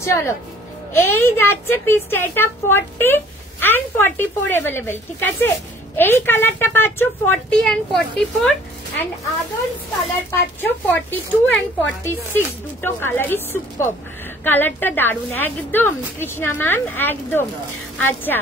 চলো এই যাচ্ছে পিসটা, এটা 40 and 44 अवेलेबल, ঠিক আছে। এই কালারটা পাচ্ছ 40 and 44, and আদার্স কালার পাচ্ছ 42 and 46, দুটো কালারই সুপার, কালারটা দারুন একদম। কৃষ্ণা ম্যাম একদম। আচ্ছা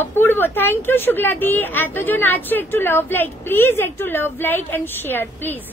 অপূর্ব, থ্যাংক ইউ শুক্লাদি, এতজন আছে একটু লাভ লাইক প্লিজ, একটু love like and share please.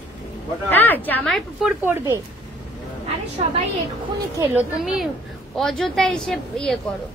হ্যাঁ জামার উপর পড়বে, আরে সবাই এক্ষুনি খেলো, তুমি অযথা এসে ইয়ে করো।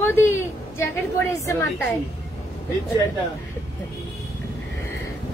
বৌদি জ্যাকেট পরে এসছে মাথায়।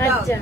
আচ্ছা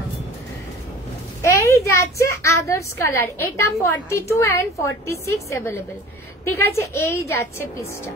এই যাচ্ছে আদার্স কালার, এটা 42 and 46 अवेलेबल, ঠিক আছে। এই যাচ্ছে পিসটা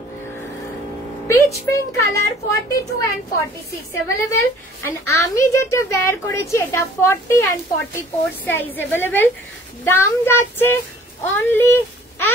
pitch pink colour 42 and 46 available, and আমি যেটা বের করেছি এটা 40 and 44 সাইজ अवेलेबल। দাম যাচ্ছে অনলি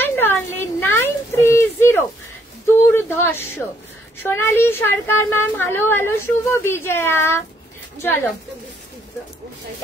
and only 930, দুর্ধর্ষ। সোনালী সরকার ম্যাম হ্যালো হ্যালো, শুভ বিজয়া। চলো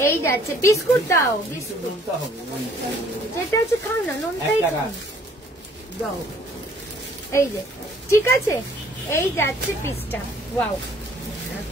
এই যাচ্ছে, বিস্কুট দাও, বিস্কুট যেটা হচ্ছে খাও না, নুনটাই দাও, এই যে ঠিক আছে। এই যাচ্ছে পিসটা, ওয়াও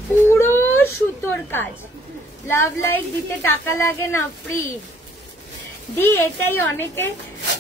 পুরো সুতোর কাজ, লাভ লাইক দিতে টাকা লাগে না, ফ্রি দি। এটাই অনেকে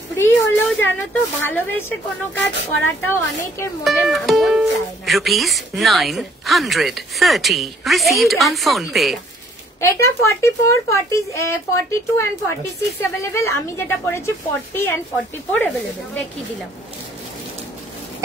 ফ্রি হলেও জানো তো ভালোবেসে কোনো কাজ করাটাও অনেকের মনে মন চায় না। ₹930 received on phone pay. এটা 44, 42 and 46 अवेलेबल, আমি যেটা পড়েছি 40 and 44 अवेलेबल, দেখিয়ে দিলাম।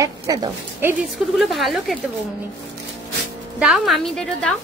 একটা দাও, এই বিস্কুট গুলো ভালো খেতে বৌমনি, দাও মামিদেরও দাও।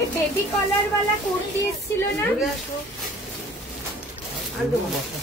এই বেবি কলার वाला কুর্তি এসেছিল না,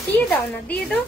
দিয়ে দাও না, দিয়ে দাও।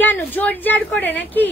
কেন জোর জার করে নাকি?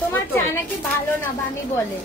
তোমার চা নাকি ভালো না বানি বলে,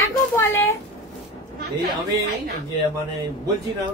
এগো বলে, আমি মানে বলছি না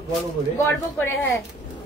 গর্ব করে, হ্যাঁ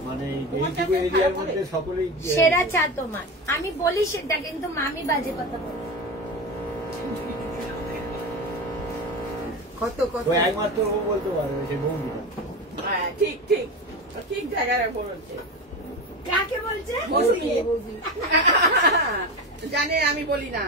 মানে এইটুকু এরিয়ার মধ্যে সকলেই সেরা চা তোমার, আমি বলি সেটা, কিন্তু মামি বাজে কথা বলে। কত কত একমাত্র ও বলতে পারবে, সে বৌদি। ঠিক ঠিক ঠিক জায়গায় বলছে। কাকে বলছে? জানে আমি বলি না।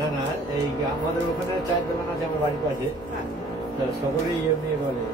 না না, এই আমাদের ওখানে চায়ের দোকান আছে আমার বাড়ির পাশে, সকলেই এমনি বলে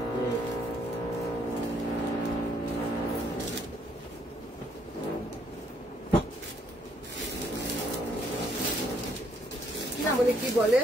যে কি বলে,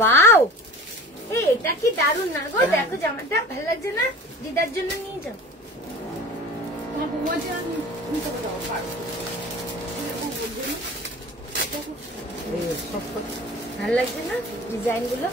বাও এটা কি দারুণ না গো, দেখো জামাটা ভালো লাগছে না, দিদার জন্য নিয়ে যাও। ভালো লাগছে না ডিজাইন গুলো?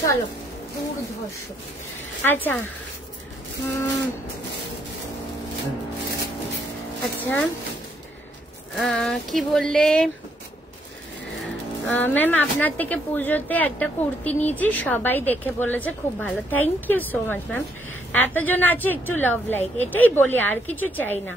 চলো দুর্ধর্ষ। আচ্ছা আচ্ছা কি বললে ম্যাম, আপনার থেকে পুজোতে একটা কুর্তি নিয়েছি, সবাই দেখে বলেছে খুব ভালো, thank you so much ma'am. এতজন আছে একটু লাভ লাইক, এটাই বলি, আর কিছু চাই না।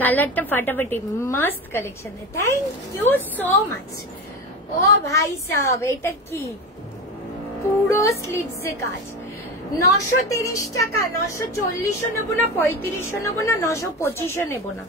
কালারটা ফাটাফাটি, মস্ত collection, thank you so much. ও ভাই সাহেব এটা কি পুরো স্লিভসে কাজ। 930 টাকা, 940ও নেবো না, 35ও নেবো না, 925ও নেবো না,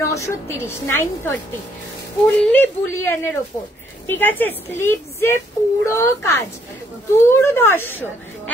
930, 930 ফুললি বুলিয়ানের ওপর। ঠিক আছে, স্লিভসে পুরো কাজ দুর্ধর্ষ।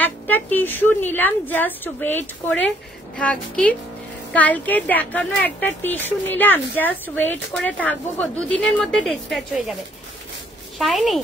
একটা টিস্যু নিলাম, জাস্ট ওয়েট করে থাকি। কালকে দেখানো একটা টিস্যু নিলাম, জাস্ট ওয়েট করে থাকবো গো, 2 দিনের মধ্যে ডিসপ্যাচ হয়ে যাবে। শাইনি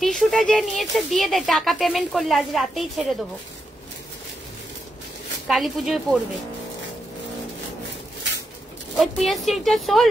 টিস্যুটা যে নিয়েছে দিয়ে দে, টাকা পেমেন্ট করলে আজ রাতেই ছেড়ে দেবো, কালী পুজোয় পড়বে। ওই পিএসসিটা সোল,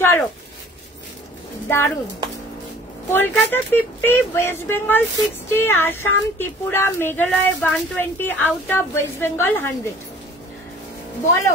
চলো দারুন। Kolkata 50, West Bengal 60, Assam, Tripura, Meghalaya 120, out of West Bengal 100। বলো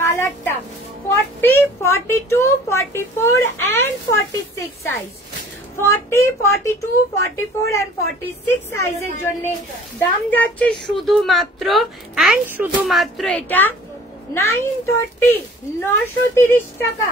কালারটা 40, 42, 44 and 46 সাইজ। 40, 42, 44 and 46 সাইজের জন্য দাম যাচ্ছে শুধুমাত্র এটা 930, 930 টাকা।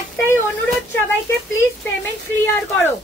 একটাই অনুরোধ সবাইকে, প্লিজ পেমেন্ট ক্লিয়ার করো,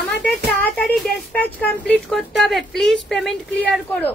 আমাদের তাড়াতাড়ি ডিসপ্যাচ কমপ্লিট করতে হবে, প্লিজ পেমেন্ট ক্লিয়ার করো।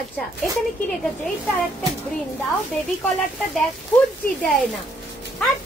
আচ্ছা এখানে কি রেখেছে? এইটা একটা গ্রিন দাও, বেবি কলারটা দেখ, খুঁজছি দেয় না। আর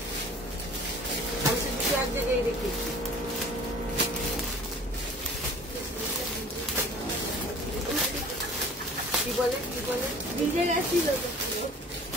ভিজে গেছিল,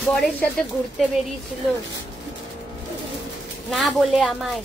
বরের সাথে ঘুরতে বেরিয়েছিল না বলে আমায়।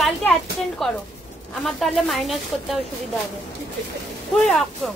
কালকে অ্যাবসেন্ট করো, আমার তাহলে মাইনাস করতে অসুবিধা হবে। তুই রকম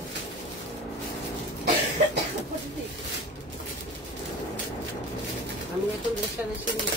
আমি এখন বসে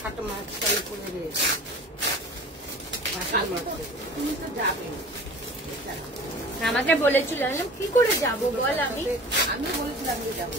খাটো মাছ চালু করে রয়েছি। তুমি তো যাবে, আমাকে বলেছিল, কি করে যাবো বল? আমি বলেছিলাম যে যাবো,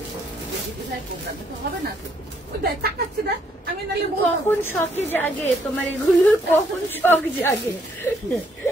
হবে না তো, ওই দেখ তাকাচ্ছি না আমি, নাহলে কখন শখে জাগে তোমার এগুলো, কখন শখ জাগে?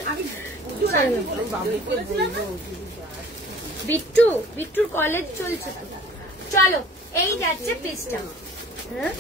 আমি বিট্টুর কলেজ চলছে তো। চলো এই যাচ্ছে পিসটা, হ্যাঁ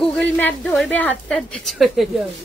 গুগল ম্যাপ ধরবে, হাঁটতে হাঁটতে চলে যাবে।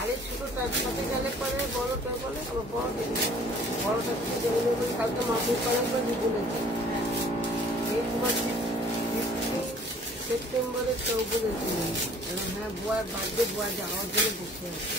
আরে ছোটটার সাথে গেলে পরে বড়টা বলে, আবার বড়টা কালকে মাপুর করেন বলে বলেছে। এই তোমার সেপ্টেম্বরে কেউ বলেছিলেন, হ্যাঁ বুয়ার বার্থডে, বুয়া যাওয়ার জন্য বসে আছে।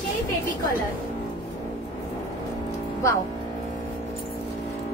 সেই বেবি কলার, বাও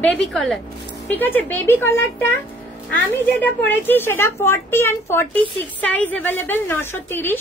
বেবি কলার। ঠিক আছে, বেবি কলারটা আমি যেটা পরেছি সেটা 40 and 46 size available, 930।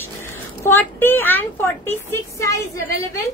40 and 46 size available,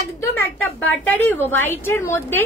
একদম একটা বাটারি হোয়াইটের মধ্যে।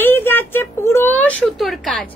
এই যাচ্ছে পুরো সুতোর কাজ,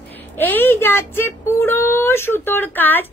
এই যাচ্ছে পুরো সুতোর কাজ।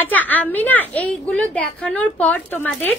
আচ্ছা আমি না এইগুলো দেখানোর পর তোমাদের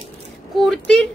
কুর্তির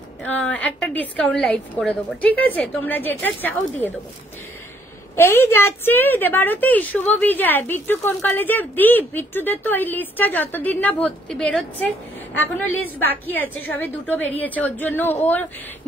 একটা ডিসকাউন্ট লাইভ করে দেবো, ঠিক আছে? তোমরা যেটা চাও দিয়ে দেবো। এই যাচ্ছে দেবারতী, শুভ বিজয়। বিট্টু কোন কলেজে? বিট্টুদের তো ওই লিস্টটা যতদিন না ভর্তি বেরোচ্ছে, এখনো লিস্ট বাকি আছে, সবে 2টো বেরিয়েছে, ওর জন্য ও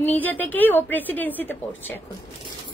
নিজে থেকেই ও প্রেসিডেন্সিতে পড়ছে এখন।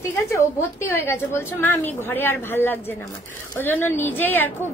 ঠিক আছে, ও ভর্তি হয়ে গেছে, বলছে মা আমি ঘরে আর ভাল লাগছে না আমার, ওর জন্য নিজেই আর খুব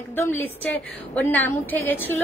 একদম লিস্টে ওর নাম উঠে গেছিল,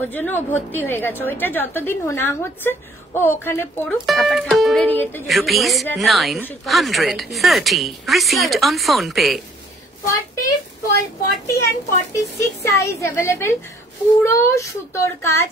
ওর জন্য ও ভর্তি হয়ে গেছে। ওইটা যতদিন না হচ্ছে ও ওখানে পড়ুক, আবার ঠাকুরের ইয়েতে Rupees 930 received on phone pay. 40 and 46 size available, পুরো সুতোর কাজ।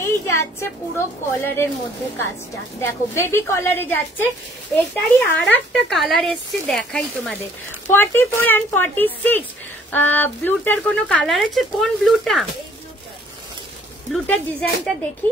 এই যাচ্ছে পুরো কলারের মধ্যে কাজটা, দেখো বেবি কলারে যাচ্ছে। এটারই আর একটা কালার এসছে, দেখাই তোমাদের। 44 and 46 ব্লুটার কোনো কালার আছে? কোন ব্লুটা? ব্লুটার ডিজাইনটা দেখি,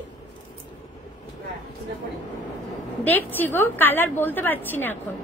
দেখছি গো, কালার বলতে পারছি না এখন।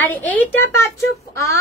আর এইটা পাচ্ছ,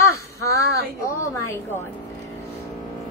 আহা ও মাই গড,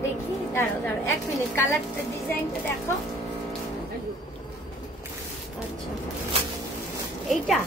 দেখি দাঁড়াও 1 মিনিট, কালারটা ডিজাইনটা দেখো। আচ্ছা এইটা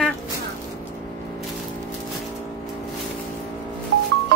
না,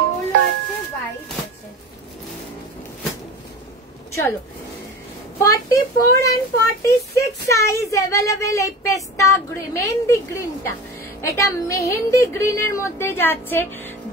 এগুলো আছে, হোয়াইট আছে। চলো 44 and 46 সাইজ অ্যাভেলেবেল, এই পেস্তা মেহেন্দি গ্রিনটা, এটা মেহেন্দি গ্রিনের মধ্যে যাচ্ছে।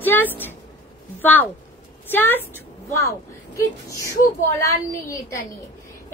জাস্ট ওয়াও, জাস্ট ওয়াও, কিচ্ছু বলার নেই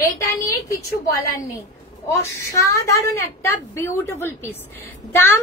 এটা নিয়ে কিছু বলার নেই। অসাধারণ একটা বিউটিফুল পিস। দাম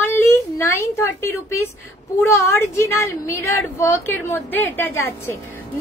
অনলি 930 রুপিস। পুরো অরিজিনাল মিরর ওয়ার্কের মধ্যে এটা যাচ্ছে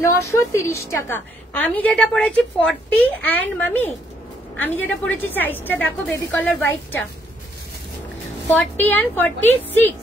930 টাকা। আমি যেটা পরেছি 40 অ্যান্ড মামি আমি যেটা পরেছি সাইজটা দেখো, বেবি কালার হোয়াইটটা 40 অ্যান্ড 46।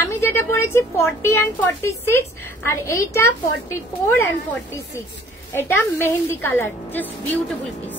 আমি যেটা পরেছি 40 অ্যান্ড 46, আর এইটা 44 অ্যান্ড 46। এটা mehendi colour, just beautiful piece.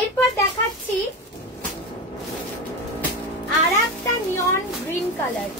এরপর দেখাচ্ছি আর একটা neon green colour.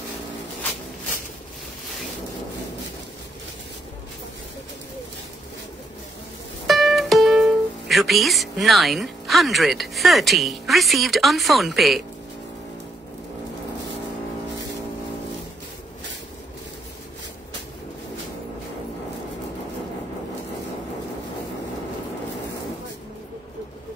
Rupees 930 received on PhonePe.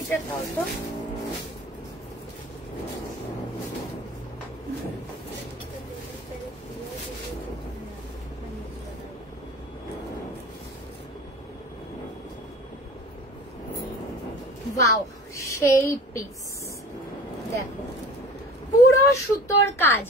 এটা দাও তো। ওয়াও, সেই পিস দেখো, পুরো সুতোর কাজ।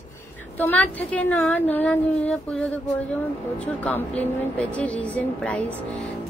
তোমার থেকে না নারায়ণ পুজোতে পরে যেমন প্রচুর কমপ্লিমেন্ট পেয়েছি, রিজেন্ট প্রাইস,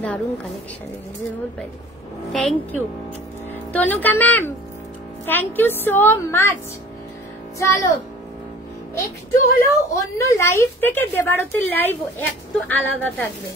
দারুণ collection, reasonable price. Thank you Tanuka ma'am, thank you so much. চলো একটু হলেও অন্য লাইভ থেকে দেবারতির লাইভ একটু আলাদা থাকবে,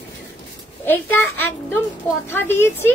এটা একদম কথা দিয়েছি,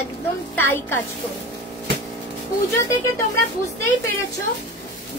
একদম তাই কাজ করবে। পুজো থেকে তোমরা বুঝতেই পেরেছো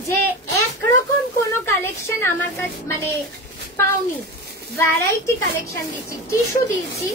যে একরকম কোন কালেকশন আমার কাছে মানে পাওনি, ভ্যারাইটি কালেকশন দিয়েছি। টিস্যু দিয়েছি,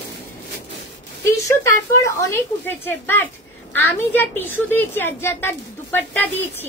টিস্যু তারপর অনেক উঠেছে, বাট আমি যা টিস্যু দিয়েছি আর যা তার দুপাট্টা দিয়েছি,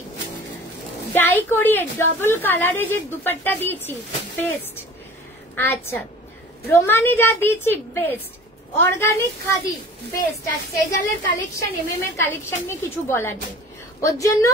ডাই করিয়ে ডবল কালারে যে দুপাট্টা দিয়েছি, বেস্ট। আচ্ছা, রোমানি যা দিয়েছি বেস্ট, অর্গানিক খাদি বেস্ট। আর সেজালের কালেকশন, এমএম এর কালেকশন নিয়ে কিছু বলার নেই। ওর জন্য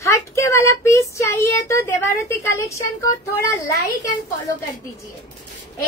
हटके वाला पीस चाहिए तो देवारती कलेक्शन को थोड़ा लाइक एंड फॉलो कर दीजिए।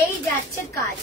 এই যাচ্ছে কাজ,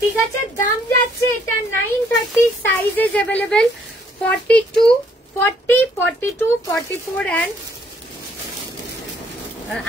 ঠিক আছে। দাম যাচ্ছে এটা 930, সাইজেস अवेलेबल 42, 40, 42, 44 এন্ড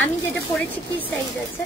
আমি যেটা পরেছি কি সাইজ আছে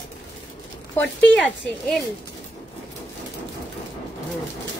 40 আছে এল।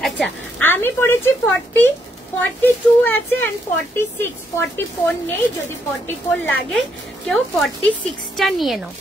আচ্ছা, আমি পরেছি 40, 42 আছে এন্ড 46, 44 নেই। যদি 44 লাগে কেউ 46টা নিয়ে নাও,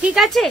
ঠিক আছে।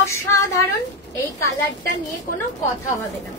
অসাধারণ, এই কালারটা নিয়ে কোনো কথা হবে না।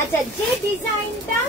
আচ্ছা, যে ডিজাইনটা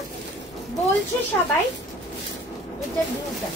বলছে সবাই, এটা ব্লুটা,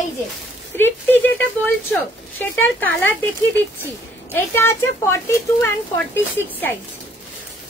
এই যে তৃপ্তি যেটা বলছো সেটার কালার দেখিয়ে দিচ্ছি। এটা আছে 42 এন্ড 46 সাইজ,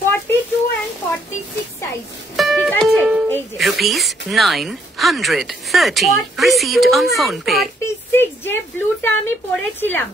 42 and 46 size, ঠিক আছে। এই যে Rupees 930 received on PhonePe. 46 যে ব্লুটা আমি পরেছিলাম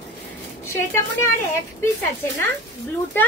সেটা মনে আর এক পিস আছে না ব্লুটা,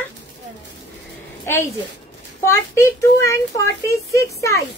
এই যে 42 and 46 সাইজ,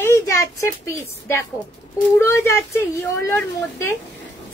এই যাচ্ছে পিস। দেখো পুরো যাচ্ছে ইয়েলোর মধ্যে,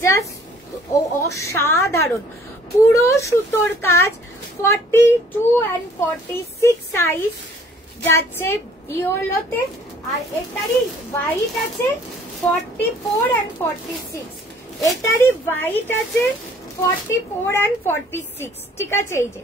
জাস্ট অসাধারণ, পুরো সুতোর কাজ। 42 and 46 সাইজ যাচ্ছে ইয়েলোতে, আর এটারই হোয়াইট আছে 44 and 46, এটারই হোয়াইট আছে 44 and 46, ঠিক আছে। এই যে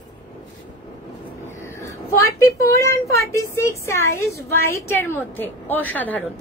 44 and 46 সাইজ হোয়াইট এর মধ্যে, অসাধারণ।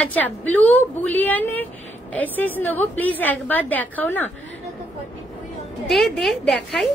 আচ্ছা, ব্লু বুলিয়ানে এসএস নেবো, প্লিজ একবার দেখাও না। দে দে দেখাই।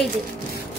এই যে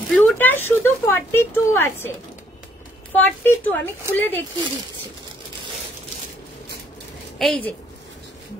ব্লুটা শুধু 42 আছে, 42 আমি খুলে দেখিয়ে দিচ্ছি। এই যে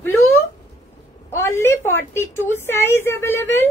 ব্লু অনলি 42 সাইজ अवेलेबल,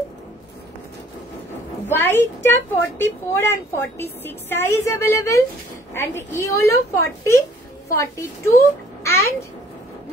হোয়াইটটা 44 and 46 size available, and yellow 40, 42 and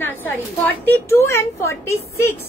না সরি 42 and 46,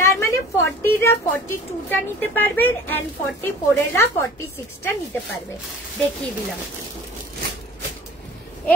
তার মানে 40রা 42টা নিতে পারবে and 44এরা 46টা নিতে পারবে। দেখিয়ে দিলাম।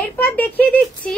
এরপর দেখিয়ে দিচ্ছি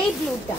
এই ব্লুটা।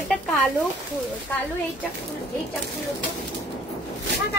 একটা কালো কালো এইটা খুলো তো,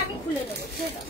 আমি খুলে নেবো। চলো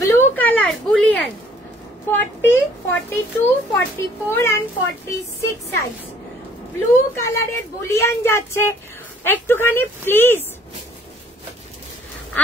blue colour Boolean 40, 42, 44 and 46 size blue কালারের বুলিয়ান যাচ্ছে। একটুখানি প্লিজ,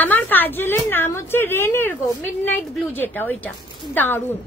আমার কাজলের নাম হচ্ছে রেনের গো মিডনাইট ব্লু, যেটা ওইটা দারুন,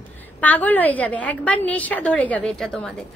পাগল হয়ে যাবে, একবার নেশা ধরে যাবে এটা তোমাদের।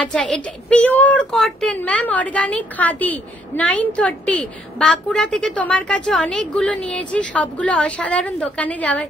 আচ্ছা, এটা pure cotton ma'am, organic khadi 930। Bankura থেকে তোমার কাছে অনেকগুলো নিয়েছি, সবগুলো অসাধারণ, দোকানে যাবে।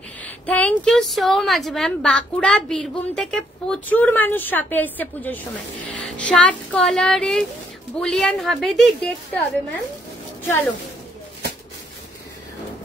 Thank you so much ma'am. Bankura Birbhum থেকে প্রচুর মানুষ শপে এসছে পুজোর সময়। শার্ট কলারের বুলিয়ান হবে, দেখতে হবে ম্যাম। চলো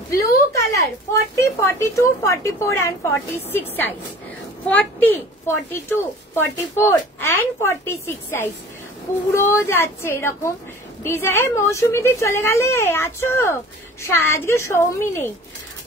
blue colour 40, 42, 44 and 46 size 40, 42, 44 and 46 size পুরো যাচ্ছে এরকম ডিজাইন। মৌসুমিদি চলে গেলে আছো, আজকে সৌমি নেই।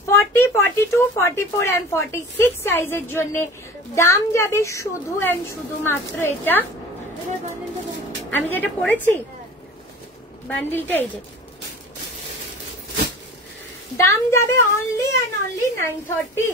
40, 42, 44 and 46 সাইজের জন্য দাম যাবে শুধু এন্ড শুধুমাত্র এটা, আমি যেটা পড়েছি বান্ডিলটা, এই যে দাম যাবে অনলি এন্ড অনলি 930।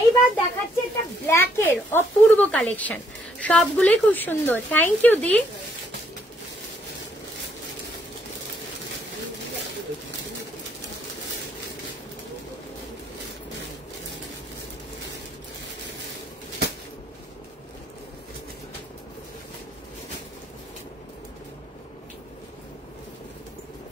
এইবার দেখাচ্ছে এটা ব্ল্যাক এর অপূর্ব কালেকশন, সবগুলোই খুব সুন্দর। থ্যাংক ইউ দি।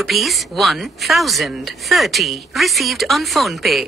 Rupees 1030 received on PhonePe.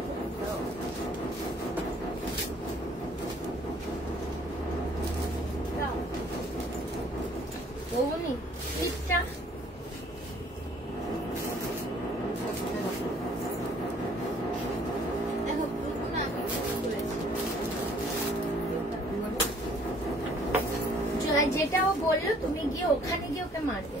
যেটা ও বললো তুমি গিয়ে ওখানে গিয়ে ওকে মারবে।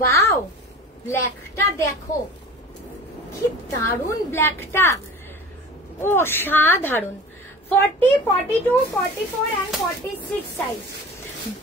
ওয়াও, ব্ল্যাকটা দেখো কি দারুন, ব্ল্যাকটা ও সাধারণ। 40, 42, 44 and 46 সাইজ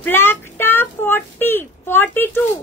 ব্ল্যাকটা 40, 42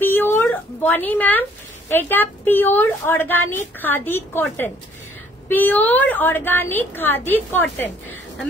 পিওর বনি ম্যাম, এটা pure organic khadi cotton, pure organic khadi cotton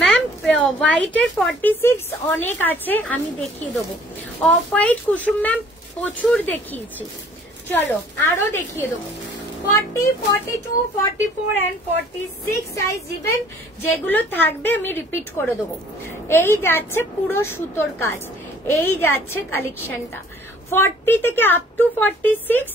ma'am. হোয়াইটের 46 অনেক আছে, আমি দেখিয়ে দেবো। অফ হোয়াইট কুসুম ম্যাম প্রচুর দেখিয়েছি, চলো আরো দেখিয়ে দেবো। 40, 42, 44 and 46 সাইজ ইভেন যেগুলো থাকবে আমি রিপিট করে দেবো। এই যাচ্ছে পুরো সুতোর কাজ, এই যাচ্ছে কালেকশনটা 40 থেকে আপ টু 46।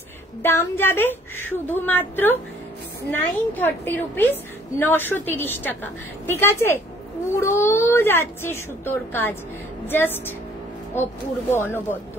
দাম যাবে শুধুমাত্র 930 রুপিস, 930 টাকা। ঠিক আছে, পুরো যাচ্ছে সুতোর কাজ, জাস্ট অপূর্ব অনবদ্য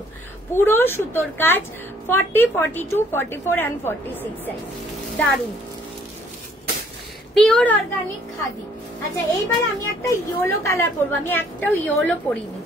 পুরো সুতোর কাজ। 40, 42, 44 and 46 সাইজ দারুন, পিওর অর্গানিক খাদি। আচ্ছা, এইবার আমি একটা ইয়েলো কালার পরবো, আমি একটাও ইয়েলো পরিনি।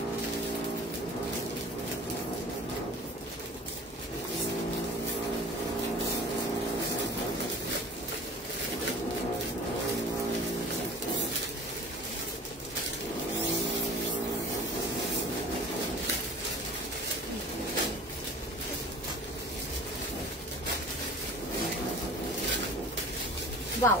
Wow.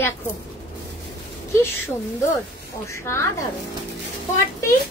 দেখো কি সুন্দর, অসাধারণ। 40,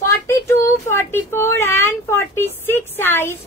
42, 44 and 46 সাইজ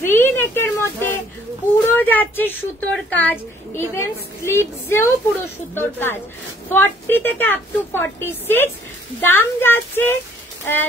ভি নেকের মধ্যে পুরো যাচ্ছে সুতোর কাজ, ইভেন স্লিভসেও পুরো সুতোর কাজ। 40 থেকে আপ টু 46 দাম যাচ্ছে।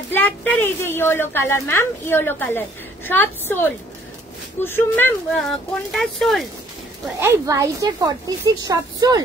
ব্ল্যাকটার এই যে yellow colour ma'am, yellow colour সব সোল। কুসুম ম্যাম কোনটা সোল? এই হোয়াইটের 46 সব সোল।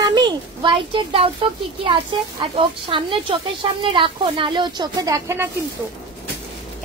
মামি হোয়াইটের দাও তো কি কি আছে, আর ও সামনে চোখের সামনে রাখো, নাহলে ও চোখে দেখে না কিন্তু।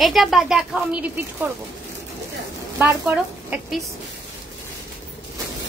এটা দেখাও, আমি রিপিট করব। বার করো এক পিস।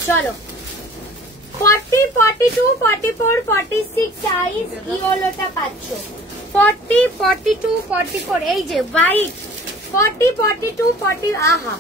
চলো 40, 42, 44, 46 সাইজ ইয়েলোটা পাচ্ছ। 40, 42, 44 এই যে হোয়াইট 40, 42, 40 আহা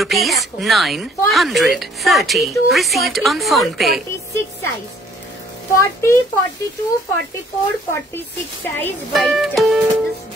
Rupees 930 received on phone pay. 46 size 40, 42, 44, 46 size white.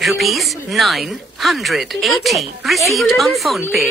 Rupees 980 received on phone pay.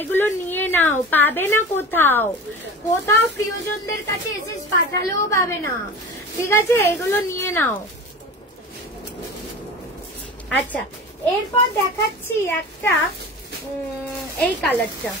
এগুলো নিয়ে নাও, পাবে না কোথাও, কোথাও প্রিয়জনদের কাছে এসএস পাঠালেও পাবে না, ঠিক আছে? এগুলো নিয়ে নাও। আচ্ছা, এরপর দেখাচ্ছি একটা এই কালারটা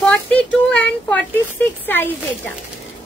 42 and 46 সাইজ। এটা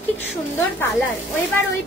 কি সুন্দর কালার। এবার ওই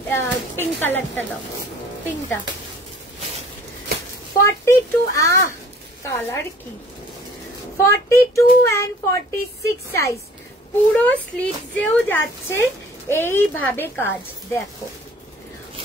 পিঙ্ক কালারটা দাও, পিঙ্কটা 42 কালার কি 42 and 46 সাইজ পুরো স্লিভসেও যাচ্ছে এইভাবে কাজ। দেখো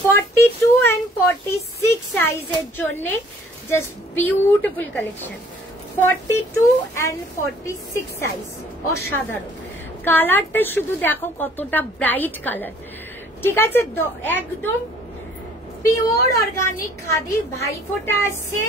42 and 46 সাইজের জন্য just beautiful collection. 42 and 46 size অসাধারণ। কালারটা শুধু দেখো কতটা ব্রাইট কালার, ঠিক আছে? একদম পিওর অর্গানিক খাদি। ভাইফোঁটা আসছে,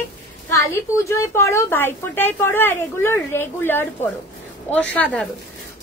কালী পুজোয় পরো, ভাইফোঁটায় পরো, আর এগুলো রেগুলার পরো, অসাধারণ।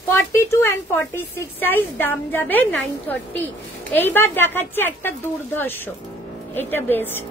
42 and 46 সাইজ দাম যাবে 930। এইবার দেখাচ্ছি একটা দুর্ধর্ষ, এটা বেস্ট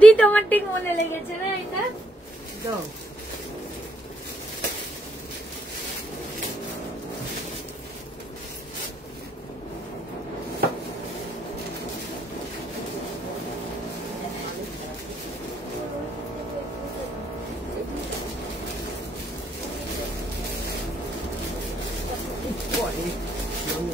দি, তোমার ঠিক মনে লেগেছে না এটা? দাও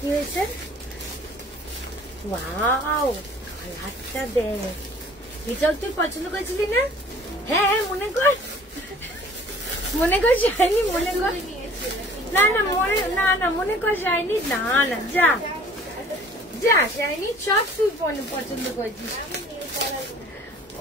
কি হয়েছে? ওয়াও, কালারটা দেখ, এটাও তুই পছন্দ করেছিলি না? হ্যাঁ মনে কর, মনে কর যায়নি, মনে কর না না মনে না না মনে কর যায়নি, না না যা যা যায়নি, সব তুই পছন্দ করেছিস।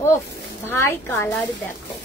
ও ভাই কালার দেখো,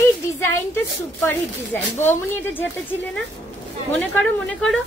এই ডিজাইনটা সুপার হিট ডিজাইন। বৌমনি এটা ঝেপেছিলে না? মনে করো মনে করো,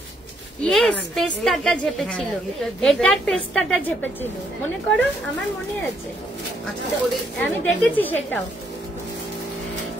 ইয়েস পেস্তাটা ঝেপেছিল, এটার পেস্তাটা ঝেপেছিল, মনে করো, আমার মনে আছে, আমি দেখেছি সেটাও।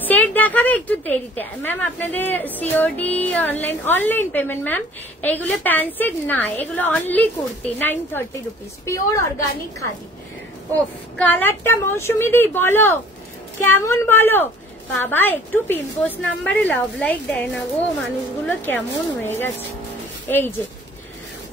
সেট দেখাবে একটু দেরিতে ম্যাম, আপনাদের সিওডি অনলাইন পেমেন্ট ম্যাম। এইগুলো প্যান্ট সেট না, এগুলো only kurti 930 rupees, pure organic khadi. ওফ কালারটা মৌসুমি দি বলো কেমন, বলো বাবা। একটু পিম্পোস নাম্বারে লাভ লাইক দেয় না গো, মানুষগুলো কেমন হয়ে গেছে। এই যে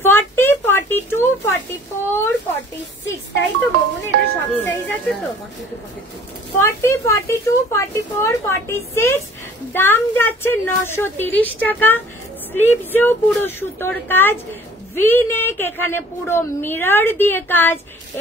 40, 42, 44, 46 তাই তো বলুন, এটা সব সাইজ আছে তো? 40, 42, 44, 46 দাম যাচ্ছে 930 টাকা। স্লিভসেও পুরো সুতোর কাজ, ভি নেক, এখানে পুরো মিরর দিয়ে কাজ,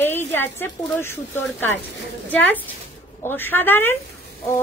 এই যাচ্ছে পুরো সুতোর কাজ। জাস্ট অসাধারণ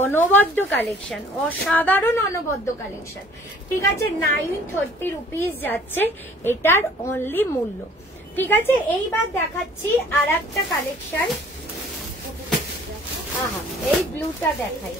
অনবদ্য কালেকশন, অসাধারণ অনবদ্য কালেকশন, ঠিক আছে? 930 রুপিস যাচ্ছে এটার অনলি মূল্য, ঠিক আছে? এইবার দেখাচ্ছি আর একটা কালেকশন। এই ব্লুটা দেখাই,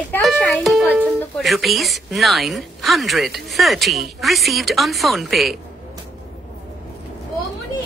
এটাও শাইনি পছন্দ করে। Rupees 930 received on phone pay. বৌমনি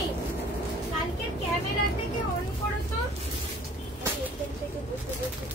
কালকে ক্যামেরা থেকে অন করো তো, এখান থেকে বসে বসে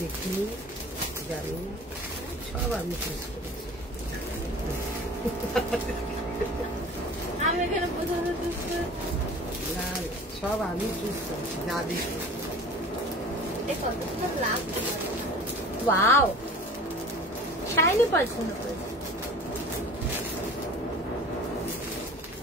দেখিনি, জানি না, সব আমি চুজ করেছি। আমি এখানে বোঝানো না, সব আমি চুজ করেছি, যা দেখি। ওয়াও, শাইনি পছন্দ করেছে।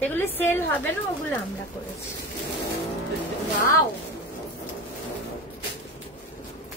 এগুলো সেল হবে না, ওগুলো আমরা করেছি। ওয়াও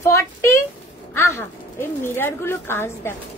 40। আহা, এই মিরার গুলো কাজ দেখো,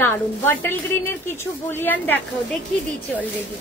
দারুন। বটল গ্রিনের কিছু বুলিয়ান দেখাও, দেখিয়ে দিয়েছি অলরেডি।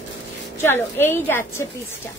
চলো, এই যাচ্ছে পিসটা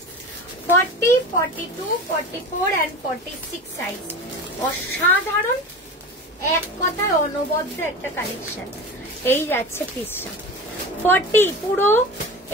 40, 42, 44 and 46 সাইজ। অসাধারণ, এক কথায় অনবদ্য একটা কালেকশন। এই যাচ্ছে পিসটা 40 পুরো।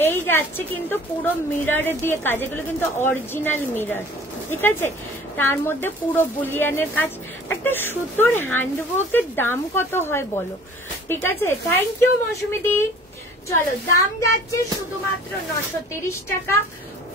এই যাচ্ছে কিন্তু পুরো মিরারে দিয়ে কাজ, এগুলো কিন্তু অরিজিনাল মিরার, ঠিক আছে। তার মধ্যে পুরো বুলিয়ানের কাজ। একটা সুতোর হ্যান্ডওয়ার্কের দাম কত হয় বলো, ঠিক আছে। থ্যাংক ইউ মৌসুমীদি। চলো, দাম যাচ্ছে শুধুমাত্র 930 টাকা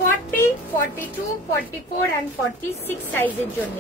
40, 42, 44 and 46 সাইজের জন্য।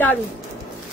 দারুন।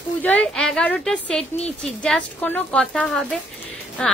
পুজোয় 11টা সেট নিয়েছি, জাস্ট কোনো কথা হবে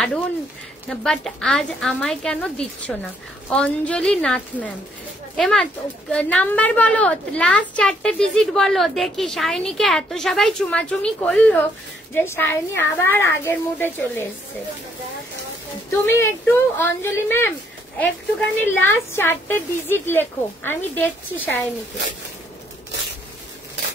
আরুন, বাট আজ আমায় কেন দিচ্ছ না? অঞ্জলি নাথ ম্যাম। এমা নাম্বার বলো, লাস্ট 4টে ডিজিট বলো দেখি। শাইনিকে এত সবাই চুমাচুমি করলো যে শাইনি আবার আগের মুডে চলে এসছে। তুমি একটু অঞ্জলি ম্যাম একটুখানি লাস্ট 4টে ডিজিট লেখো, আমি দেখছি শাইনিকে।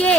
কে?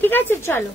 ঠিক আছে, চলো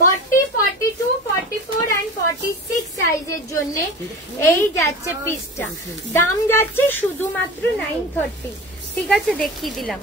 40, 42, 44 and 46 সাইজের জন্য এই যাচ্ছে পিসটা। দাম যাচ্ছে শুধুমাত্র 930। ঠিক আছে, দেখিয়ে দিলাম।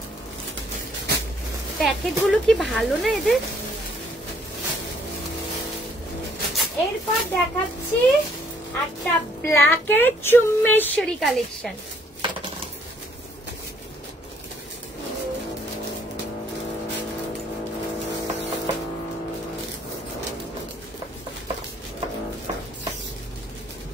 প্যাকেট গুলো কি ভালো না এদের। এরপর দেখাচ্ছি একটা ব্ল্যাকের চুম্মেশ্বরী কালেকশন।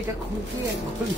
এটা খুঁটি একদম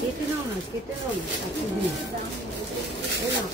কেটে নাও না, কেটে নাও না, কাছে দিয়ে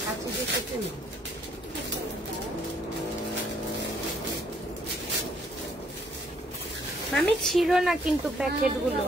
কাছে দিয়ে কেটে নাও। আমি ছিল না কিন্তু প্যাকেট গুলো।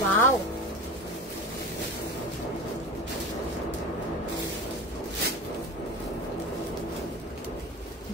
ওয়াও,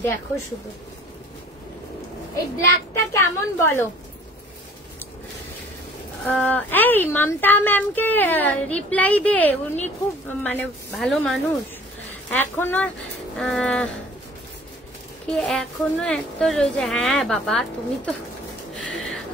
দেখো শুধু এই ব্ল্যাকটা কেমন বলো। এই মমতা ম্যামকে রিপ্লাই দে, উনি খুব মানে ভালো মানুষ। এখনো কি এখনো এত রয়েছে। হ্যাঁ বাবা, তুমি তো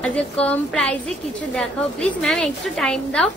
আজ কম প্রাইসে কিছু দেখাও প্লিজ। ম্যাম একটু টাইম দাও।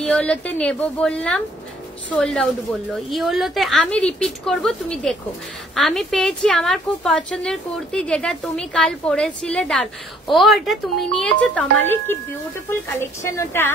ইয়োলোতে নেব বললাম, সোল্ড আউট বললো। ইয়োলোতে আমি রিপিট করব, তুমি দেখো। আমি পেয়েছি আমার খুব পছন্দের কুর্তি, যেটা তুমি কাল পরেছিলে। ও এটা তুমি নিয়েছো তমালি, কি বিউটিফুল কালেকশন ওটা।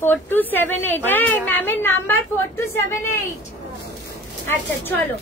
4278, ম্যামের নাম্বার 4278। আচ্ছা চলো,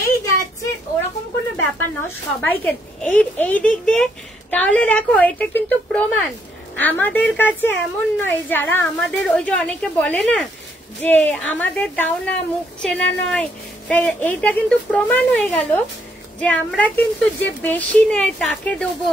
এই যাচ্ছে। ওরকম কোনো ব্যাপার না, সবাইকে এই দিক দিয়ে। তাহলে দেখো, এটা কিন্তু প্রমাণ আমাদের কাছে। এমন নয় যারা আমাদের, ওই যে অনেকে বলে না যে আমাদের দাও না, মুখ চেনা নয়। তাই এইটা কিন্তু প্রমাণ হয়ে গেল যে আমরা কিন্তু যে বেশি নেয় তাকে দেবো,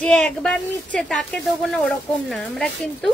যে একবার নিচ্ছে তাকে দেবো না, ওরকম না। আমরা কিন্তু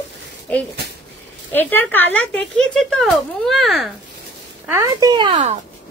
এটার কালার দেখিয়েছি তো মুয়া।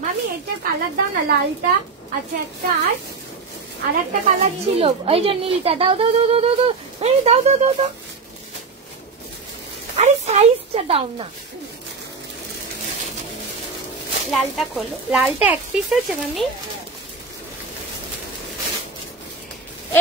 মামি এটার কালার দাও না, লালটা। আচ্ছা, একটা আর একটা কালার ছিল, ওই যে নীলটা। দাও দাও দাও দাও দাও দাও দাও দাও দাও দাও। আরে সাইজটা দাও না। লালটা খোলো, লালটা এক পিস আছে মামি।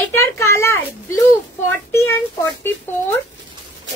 এটার কালার ব্লু 40 and 44।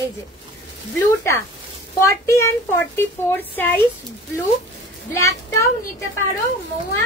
এই যে ব্লুটা 40 and 44 সাইজ ব্লু। ব্ল্যাকটাও নিতে পারো মৌয়া,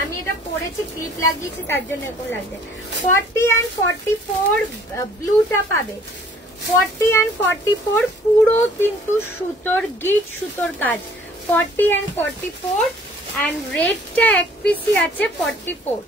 আমি এটা পরেছি, ক্লিপ লাগিয়েছি তার জন্য এরকম লাগছে। 40 and 44 ব্লুটা পাবে। 40 and 44 পুরো কিন্তু সুতোর, গিট সুতোর কাজ। 40 and 44 এন্ড রেডটা এক পিসই আছে 44,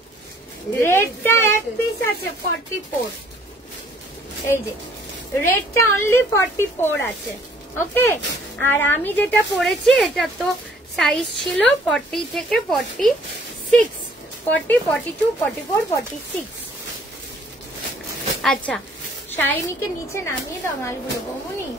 রেডটা এক পিস আছে 44, এই যে রেডটা অনলি 44 আছে। ওকে, আর আমি যেটা পরেছি এটা তো সাইজ ছিল 40 থেকে 46, 40, 42, 44, 46। আচ্ছা, শাইনিকে নিচে নামিয়ে দাও মালগুলো বৌমনি।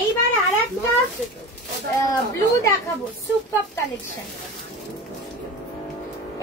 এইবার আর একটা ব্লু দেখাবো, সুপার কালেকশন।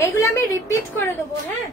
এইগুলো আমি রিপিট করে দেবো। হ্যাঁ,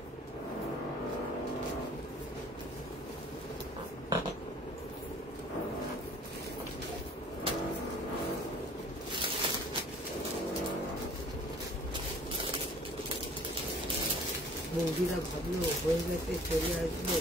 বৌদিরা ভাবলো হয়ে গেছে, চলে আসলো,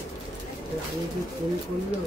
আমি যে ফোন করলো,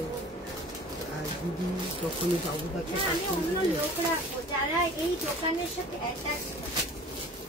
আর দিদি তখনই বাবুদাকে আমি অন্য লোক রাখবো যারা এই দোকানের সাথে অ্যাটাচ,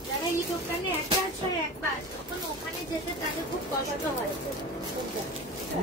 যারা এই দোকানে অ্যাটাচ হয় একবার, তখন ওখানে যেতে তাদের খুব কষ্ট হয়।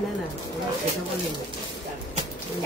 না না, ওরা এটা বলে না,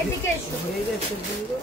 এদিকে এসো। হয়ে গেছে বললো।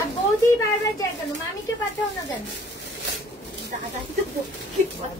আর বৌদি বারবার যায় কেন? মামিকে পাঠাও না কেন? দাদা তো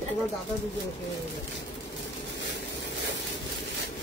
তোমার দাদা দিদি ওকে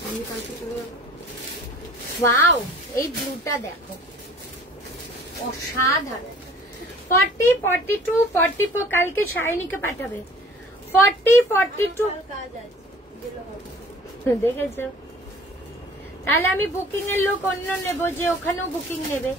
আমি কালকে চলে যাবো। ওয়াও, এই ব্লুটা দেখো, অসাধারণ। 40, 42, 44 কালকে শাইনিকে পাঠাবে। 40, 42 দেখেছো? তাহলে আমি বুকিং এর লোক অন্য নেব, যে ওখানেও বুকিং নেবে।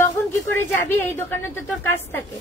তখন কি করে যাবি? এই দোকানে তো তোর কাজ থাকে।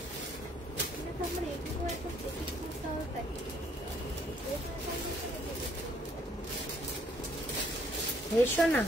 এসো না,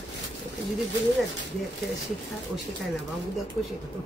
ওকে যদি বলি না দেখতে শেখা, ও শেখায় না, বাবুদাকেও শেখাবো।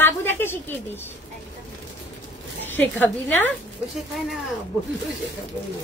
বাবুদাকে শিখিয়ে দিস। শেখাবি না? ও শেখায় না, বললেও শেখাবে না।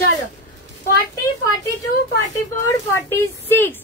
চলো, 40, 42, 44, 46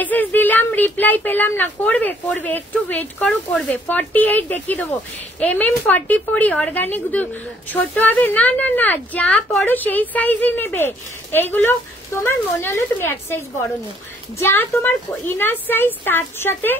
এসএস দিলাম, রিপ্লাই পেলাম না। করবে করবে, একটু ওয়েট করো, করবে। 48 দেখিয়ে দেবো। MM 44 অর্গানিক ছোট হবে না। না না, যা পড়ো সেই সাইজই নেবে। এইগুলো তোমার মনে হলো তুমি এক সাইজ বড় নিও, যা তোমার ইনার সাইজ তার সাথে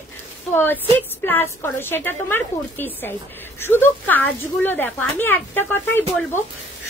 6+ করো, সেটা তোমার কুর্তির সাইজ। শুধু কাজগুলো দেখো, আমি একটা কথাই বলবো,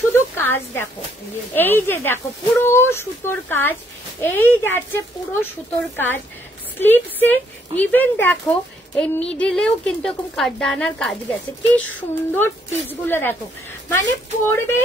শুধু কাজ দেখো। এই যে দেখো, পুরো সুতোর কাজ, এই যাচ্ছে পুরো সুতোর কাজ স্লিভসে। ইভেন দেখো এই মিডিলেও কিন্তু এরকম কাঠদানার কাজ গেছে। কি সুন্দর পিসগুলো দেখো, মানে পরবে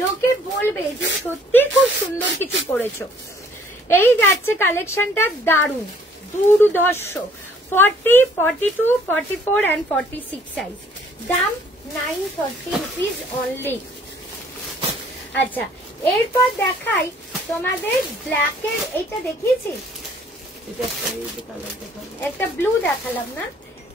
লোকে বলবে যে সত্যি খুব সুন্দর কিছু পরেছো। এই যাচ্ছে কালেকশনটা, দারুণ দুর্ধর্ষ। 40, 42, 44 and 46 সাইজ। দাম 930 রুপিস অনলি। আচ্ছা, এরপর দেখাই তোমাদের ব্ল্যাকের। এইটা দেখিয়েছি, একটা ব্লু দেখালাম না?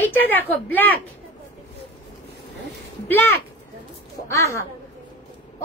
এইটা দেখো, ব্ল্যাক, ব্ল্যাক, আহা,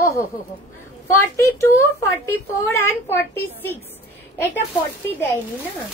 ওহো হো হো। 42, 44 and 46। এটা 40 দেয়নি না,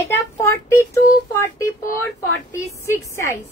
এটা 42, 44, 46 সাইজ।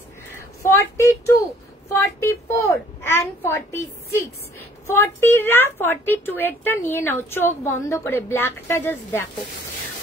42, 44 and 46। 40রা 42 এরটা নিয়ে নাও, চোখ বন্ধ করে। ব্ল্যাকটা জাস্ট দেখো,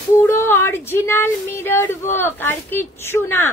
পুরো অরিজিনাল মিরর ওয়ার্ক, আর किच्छु ना।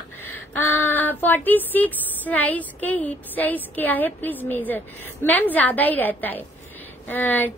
46 साइज के हिप साइज क्या है प्लीज मेजर। मैम ज्यादा ही रहता है,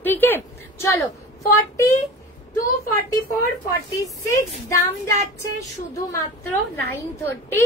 ठीक है। चलो 42, 44, 46 দাম যাচ্ছে শুধুমাত্র 930,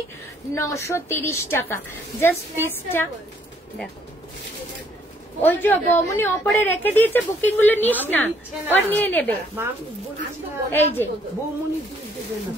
930 টাকা। জাস্ট পিসটা দেখো, ওই যে বৌমনি ওপরে রেখে দিয়েছে, বুকিং গুলো নিস না, ওর নিয়ে নেবে। এই যে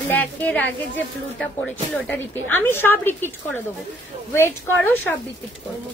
ব্ল্যাকের আগে যে ব্লুটা পড়েছিল ওটা রিপিট, আমি সব রিপিট করে দেবো, ওয়েট করো, সব রিপিট করবো।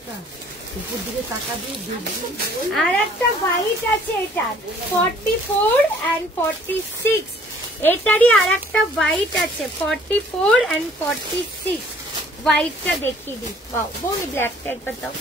আর একটা হোয়াইট আছে, এটা 44 and 46। এটারই আর একটা হোয়াইট আছে 44 and 46। হোয়াইটটা দেখিয়ে দিই, বৌনি ব্ল্যাকটা একবার দাও।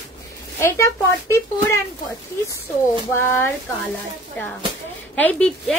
এটা 44 and 40 সোবার কালারটা।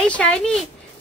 এই শাইনি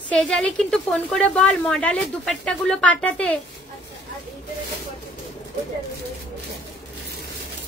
সেজালে কিন্তু ফোন করে বল মডেলের দুপাট্টা গুলো পাঠাতে,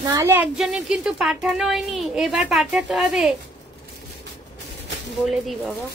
নাহলে একজনের কিন্তু পাঠানো হয়নি, এবার পাঠাতে হবে। বলে দি বাবা।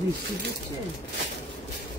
বৃষ্টি দিচ্ছে,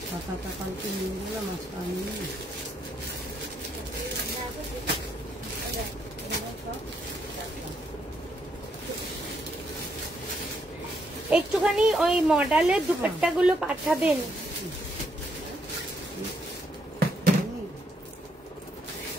পাতা কালকে নিয়ে গেলাম, আজকে আনিনি। একটুখানি ওই মডেলের দুপাট্টা গুলো পাঠাবেন।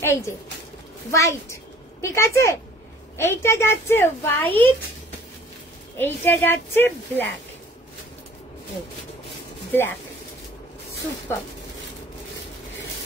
এই যে হোয়াইট, ঠিক আছে, এইটা যাচ্ছে হোয়াইট, এইটা যাচ্ছে black. Black super.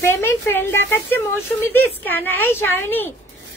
Payment fail দেখাচ্ছে মৌসুমি দি। স্ক্যানার, এই সায়নী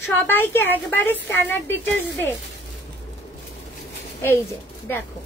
সবাইকে একবারে স্ক্যানার ডিটেলস দে। এই যে দেখো,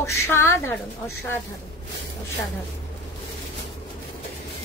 অসাধারণ অসাধারণ অসাধারণ,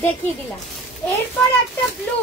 দেখিয়ে দিলাম। এরপর একটা ব্লু,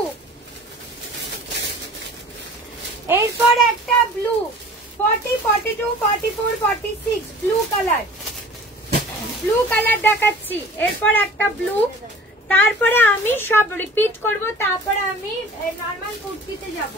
এরপর একটা blue 40, 42, 44, 46 blue colour, blue colour দেখাচ্ছি। এরপর একটা ব্লু, তারপরে আমি সব রিপিট করব, তারপরে আমি নর্মাল কুর্তিতে যাব।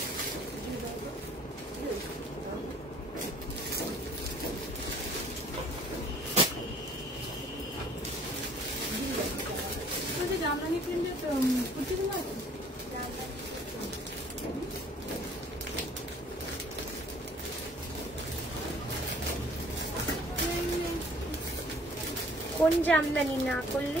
কোন জামদানি না করলে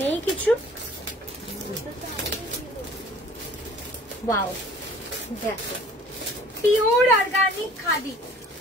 নেই কিছু। ওয়াও, দেখো পিওর অর্গানিক খাদি,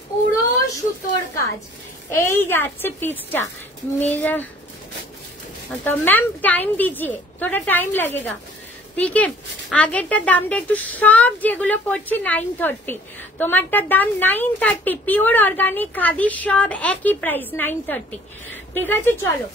পুরো সুতোর কাজ। এই যাচ্ছে পিসটা मेरा, तो मैम टाइम दीजिए, थोड़ा टाइम लगेगा, ठीक है। আগেরটার দামটা একটু, সব যেগুলো পড়ছে 930, তোমারটার দাম 930, পিওর অর্গানিক খাদি, সব একই প্রাইস 930, ঠিক আছে। চলো,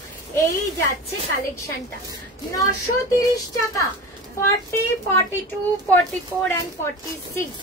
এই যাচ্ছে কালেকশনটা 930 টাকা, 40, 42, 44 and 46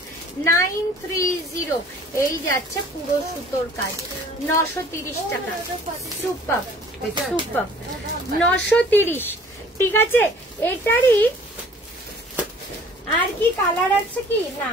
930। এই যাচ্ছে পুরো সুতোর কাজ 930 টাকা। সুপার সুপার, 930, ঠিক আছে। এটারই আর কি কালার আছে কি না,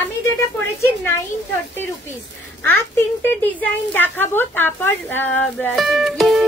আমি যেটা পড়েছি 930 রুপিস। আর তিনটে ডিজাইন দেখাবো, তারপর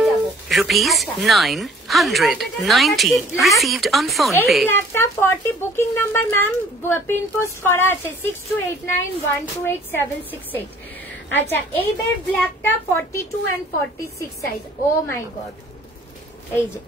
যাবো। Rupees 990 received on phone এই pay. ব্ল্যাকটা 40, booking number ma'am pin post করা আছে 6289128768। আচ্ছা, এইবার ব্ল্যাকটা 42 and 46 size. Oh my God, এই যে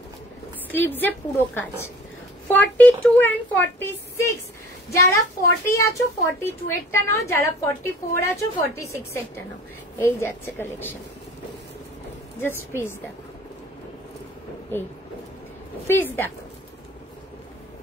স্লিভসে পুরো কাজ 42 and 46। যারা 40 আছো 42 এরটা নাও, যারা 44 আছো 46 এরটা নাও। এই যাচ্ছে কালেকশন, জাস্ট পিস দেখো, এই পিস দেখো,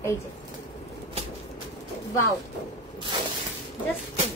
এই যে wow, just piece.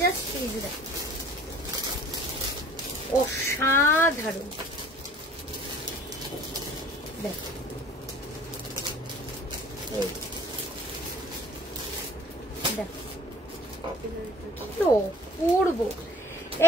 Just piece দেখো, অসাধারণ। দেখো, এই দেখো তো পড়বো।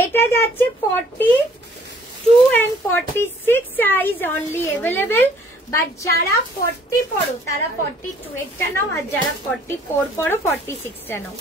এটা যাচ্ছে 42 and 46 size only available, but যারা 40 পড়ো তারা 42 এরটা নাও, আর যারা 44 পড়ো 46 টা নাও।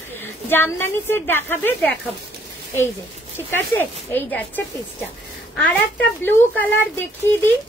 জামদানি সেট দেখাবে, দেখাবো, এই যে, ঠিক আছে। এই যাচ্ছে পিসটা। আর একটা ব্লু কালার দেখিয়ে দিই,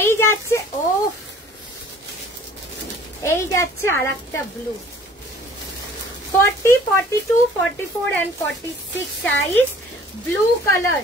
এই যাচ্ছে, ও এই যাচ্ছে আর একটা blue 40, 42, 44 and 46 size blue colour.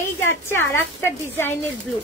এই যাচ্ছে আর একটা ডিজাইনের ব্লু,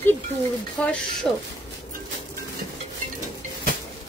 কি দুর্ধর্ষ।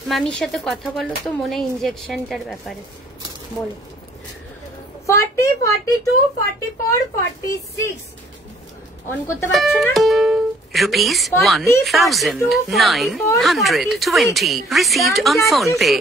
মামির সাথে কথা বলো তো, মনে ইনজেকশনটার ব্যাপারে বলো। 40, 42, 44, 46 অন করতে পারছো না? Rupees 1920 received on phone pay.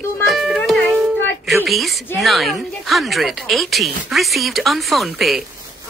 Rupees 980 received on phone pay.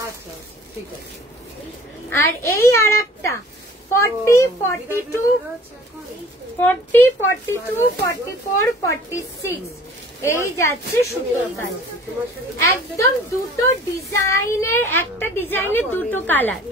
আচ্ছা, ঠিক আছে। আর এই আর একটা 40, 42, 40, 42, 44, 46 এই যাচ্ছে সুতোর কাজ। একদম দুটো ডিজাইনের, একটা ডিজাইনের দুটো কালার।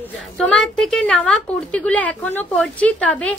তোমার থেকে নেওয়া কুর্তিগুলো এখনো পরছি, তবে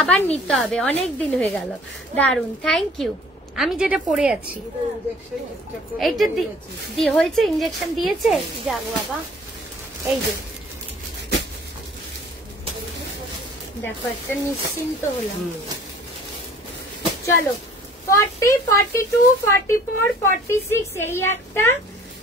আবার নিতে হবে, অনেক দিন হয়ে গেল। দারুন, থ্যাংক ইউ। আমি যেটা পরে আছি এইটা হয়েছে, ইঞ্জেকশন দিয়েছে, যাক বাবা। এই যে দেখো একটা নিশ্চিন্ত হলাম। চলো 40, 42, 44, 46 এই একটা,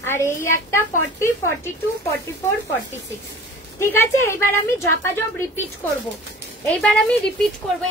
আর এই একটা 40, 42, 44, 46। ঠিক আছে, এইবার আমি ঝপাঝপ রিপিট করব।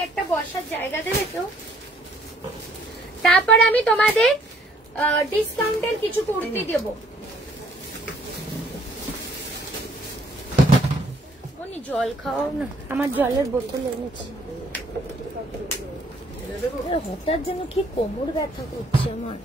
একটা বসার জায়গা দেবে কেউ? তারপর আমি তোমাদের ডিসকাউন্টের কিছু কুর্তি দেবো। জল খাওয়াও না, আমার জলের বোতল এনেছি। হঠাৎ যেন কি কোমর ব্যথা করছে আমার।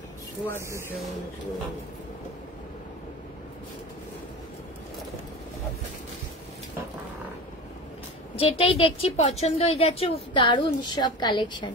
যেটাই দেখছি পছন্দ হয়ে যাচ্ছে, দারুণ সব collection.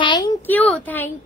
Thank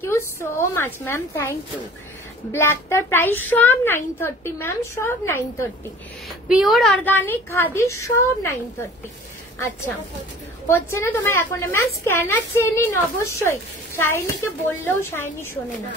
you so much ma'am, thank you. ব্ল্যাকটার প্রাইস সব 930 ম্যাম, সব 930। পিওর অর্গানিক খাদি সব 930। আচ্ছা হচ্ছে না তোমার এখন? ম্যাম স্ক্যানার চেয়ে নিন অবশ্যই। শাইনিকে বললেও শাইনি শোনে না।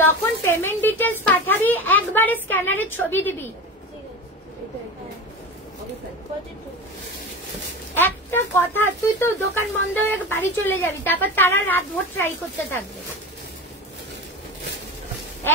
যখন পেমেন্ট ডিটেলস পাঠাবি একবারে স্ক্যানারের ছবি দিবি। একটা কথা, তুই তো দোকান বন্ধ হয়ে বাড়ি চলে যাবি, তারপর তারা রাত ভোর ট্রাই করতে থাকবে।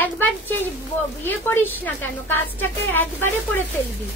একবার ইয়ে করিস না কেন, কাজটাকে একবারে করে ফেলবি।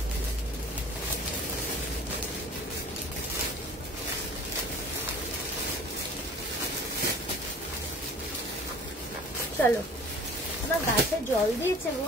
চলো, আমার গাছে জল দিয়েছে গো,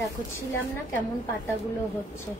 দেখো ছিলাম না কেমন পাতাগুলো হচ্ছে।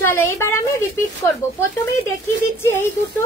চলো এবার আমি রিপিট করব। প্রথমেই দেখিয়ে দিচ্ছি এই দুটো,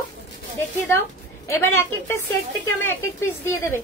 দেখিয়ে দাও। এবার এক একটা সেট থেকে আমি এক এক পিস দিয়ে দেবে।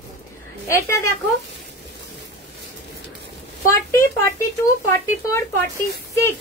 এটা দেখো 40, 42, 44, 46।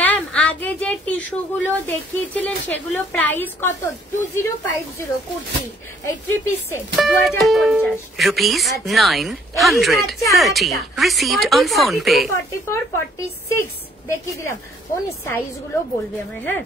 ম্যাম আগে যে টিস্যু গুলো দেখিয়েছিলেন সেগুলো প্রাইস কত? 2050 কুর্তি, এই 3 piece set 2050 rupees 930 received on phone pay. 44, 46 দেখিয়ে দিলাম। উনি সাইজ গুলো বলবে আমায়। হ্যাঁ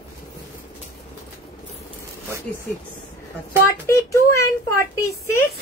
46, 42 and 46,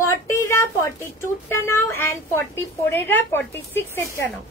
40 42টা নাও এন্ড 44 46 নাও।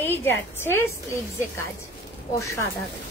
এই যাচ্ছে স্লিভস এ কাজ, অসাধারণ।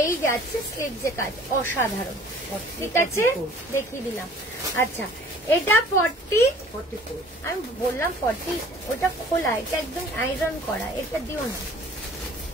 এই যাচ্ছে স্লিভস এ কাজ, অসাধারণ। ঠিক আছে, দেখিয়ে দিলাম। আচ্ছা এটা 44, আমি বললাম 40, ওটা খোলা, এটা একদম আয়রন করা। এটা দিও না,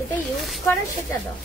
এটা ইউজ করা, সেটা দাও।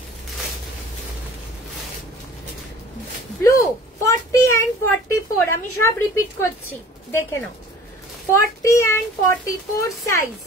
ব্লু 40 and 44, আমি সব রিপিট করছি, দেখে নাও। 40 and 44 সাইজ।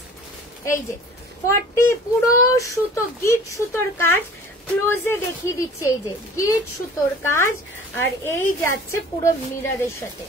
এই যে 40 পুরো সুতো, গিট সুতোর কাজ, ক্লোজে দেখিয়ে দিচ্ছে। এই যে গিট সুতোর কাজ, আর এই যাচ্ছে পুরো মিররের সাথে।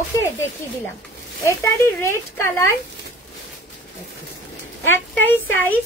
ওকে, দেখিয়ে দিলাম। এটারই রেড কালার, একটাই সাইজ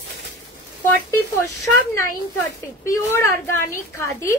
44, সব 930। পিওর অর্গানিক খাদি,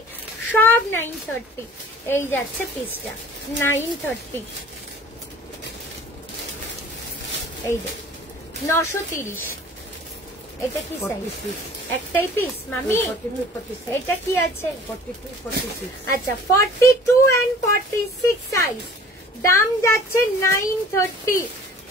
সব 930। এই যাচ্ছে পিসটা 930। এই যে 930। এটা কি সাইজ? একটাই পিস মামি। এটা কি আছে? 42, 46। আচ্ছা 42 and 46 সাইজ, দাম যাচ্ছে 930।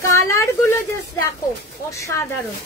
কালার গুলো জাস্ট দেখো, অসাধারণ।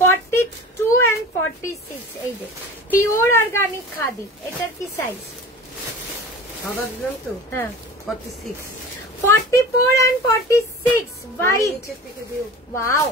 42 and 46, এই যে পিওর অর্গানিক খাদি। এটার কি সাইজ? সাদা দিলাম তো। হ্যাঁ 46, 44 and 46 হোয়াইট। নিচের থেকে দিও। Wow,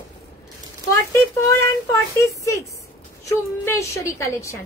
44 and 46 Chumbeshwari collection.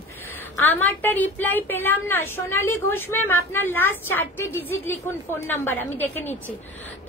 আমারটা রিপ্লাই পেলাম না। সোনালী ঘোষ ম্যাম, আপনার লাস্ট 4টে ডিজিট লিখুন, ফোন নাম্বার আমি দেখে নিচ্ছি।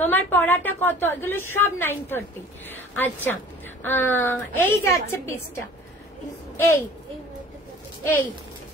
তোমার পড়াটা কত? এগুলো সব 930। আচ্ছা এই যাচ্ছে পিসটা, এই এই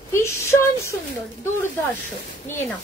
ভীষণ সুন্দর, দুর্ধর্ষ। নিয়ে নাও,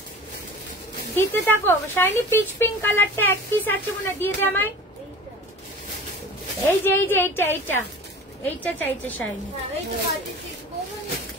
দিতে থাকো। শাইনি পিচ পিঙ্ক কালারটা এক পিস আছে মনে, দিয়ে দে আমায়। এই যে এইটা এইটা এইটা চাইছে শাইনি।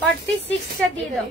46টা দিয়ে দাও।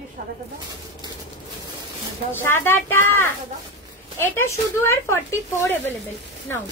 সাদাটা এটা শুধু আর 44 অ্যাভেলেবেল নাও।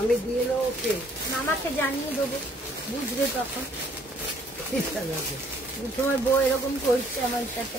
আমি দিয়ে নেবো ওকে, মামাকে জানিয়ে দেবো, বুঝবে তখন তোমার বউ এরকম করছে আমার সাথে।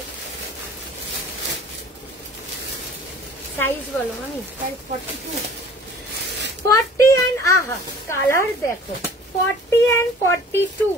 সাইজ বলো মামি। সাইজ 42 40 এন্ড আহা কালার দেখো 40 এন্ড 42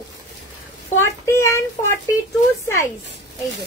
40 এন্ড 42 সাইজ। এই যে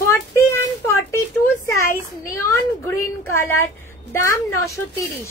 40 and 42 size neon green colour, দাম 930।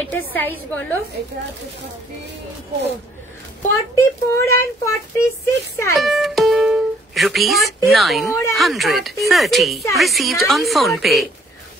এটার সাইজ বলো। এটা হচ্ছে 44 44 and 46 size. Rupees 930 received on phone pay.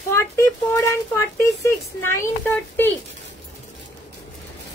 44 and 46 930.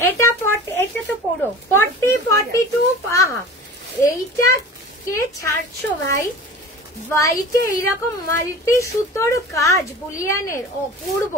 এটা তো পড়ো 40 42 আহা এইটা কে ছাড়ছো ভাই। হোয়াইটে এইরকম মাল্টি সুতোর কাজ বুলিয়ানের অপূর্ব।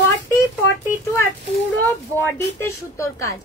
40 42 আর পুরো বডিতে সুতোর কাজ।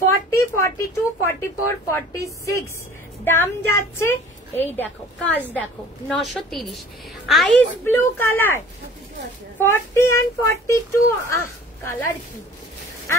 40 42 44 46 দাম যাচ্ছে। এই দেখো কাজ দেখো 930। আইস ব্লু কালার 40 and 42 আহ কালার কি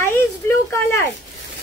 ice blue colour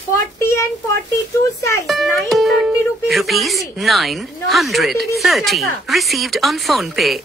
40 and 42 size 930 rupees. Rupees 930 received on phone pay.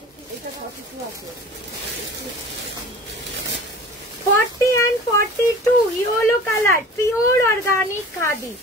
40 and 42 yellow color pure organic khadi.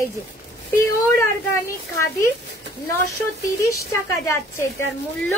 এই যে পিওর অর্গানিক খাদি 930 টাকা যাচ্ছে এটার মূল্য।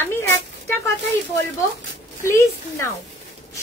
আমি একটা কথাই বলবো প্লিজ নাও,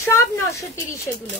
সব 930 এগুলো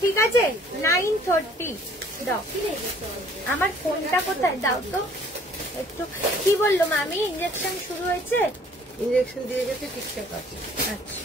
ঠিক আছে। 930 দাও। আমার ফোনটা কোথায় দাও তো একটু। কি বললো মামি ইনজেকশন শুরু হয়েছে? ইনজেকশন দিয়ে গেছে ঠিকঠাক আছে। আচ্ছা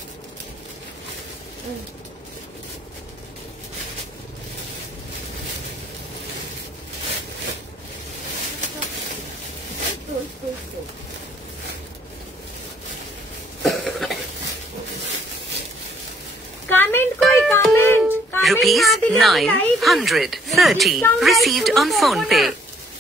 কমেন্ট কই comment. Rupees 930 received on phone pay.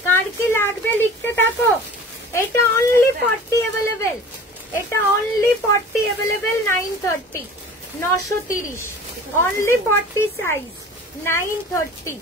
কার কি লাগবে লিখতে থাকো। এটা অনলি 40 अवेलेबल, এটা অনলি 40 अवेलेबल 930 930 অনলি 40 সাইজ 930।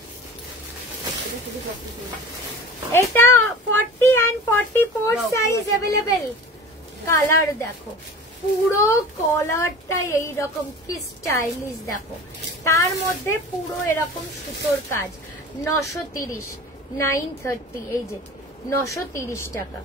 এটা 40 and 44 সাইজ अवेलेबल। কালার দেখো পুরো কলারটা এইরকম কি স্টাইলিশ দেখো, তার মধ্যে পুরো এরকম সুতোর কাজ 930 930। এই যে 930 টাকা।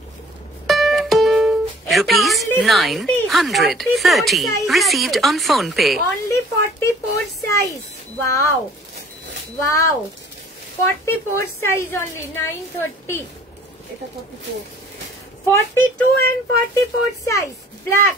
Rupees 930 received on phone pay. Only 44 size. Wow. Wow. 44 size only 930. এটা 44 42 and 44 size black.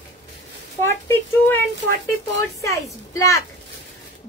42 and 44 size black.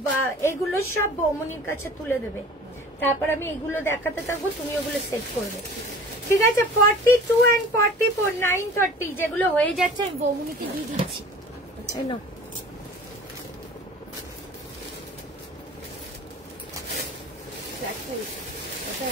বা এগুলো সব বৌমনির কাছে তুলে দেবে, তারপর আমি এগুলো দেখাতে থাকবো, তুমি ওগুলো সেট করবে ঠিক আছে। 42 and 44 930 যেগুলো হয়ে যাচ্ছে আমি বৌমনিকে দিয়ে দিচ্ছি।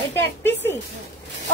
এটা এক পিসি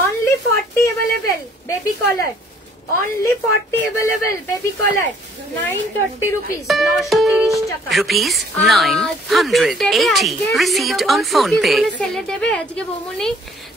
only 40 available baby collar, only 40 available baby collar 930 rupees 930 টাকা। Rupees 980 received on phone pay. সেলে দেবে আজকে বৌমনি।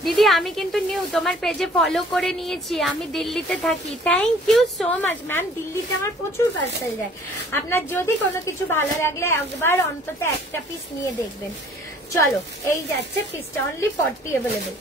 দিদি আমি কিন্তু নিউ তোমার পেজে ফলো করে নিয়েছি, আমি দিল্লিতে থাকি। Thank you so much ma'am. দিল্লিতে আমার প্রচুর পার্সেল যায়। আপনার যদি কোনো কিছু ভালো লাগলে একবার অন্তত একটা পিস নিয়ে দেখবেন। চলো এই যাচ্ছে পিসটা অনলি 40 अवेलेबल।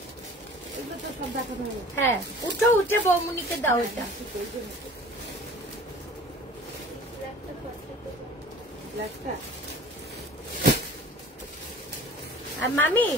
হ্যাঁ উঠো উঠে বৌমনিকে দাও এটা। আর মামি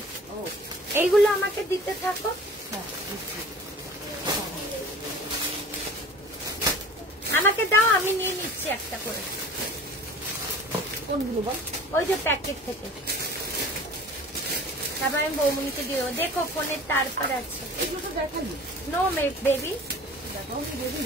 এইগুলো আমাকে দিতে থাকো। আমাকে দাও আমি নিয়ে নিচ্ছি একটা করে। কোনগুলো বল? ওই যে প্যাকেট থেকে, তারপর আমি বৌমনিকে দিয়ে দেবো। দেখো ফোনের তারপর আছে। এগুলো তো দেখালি। নো বেবি দেখাও নি বেবি।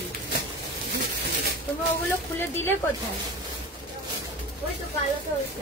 তুমি ওগুলো খুলে দিলে কোথায়?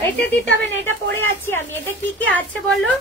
এটা দিতে হবে না, এটা পরে আছি আমি। এটা কি কি আছে বলো?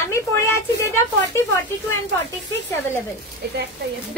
আমি পরে আছি যেটা 40, 42 and 46 অ্যাভেলেবেল।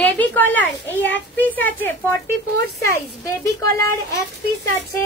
বেবি কলার এই এক পিস আছে 44 সাইজ। বেবি কলার এক পিস আছে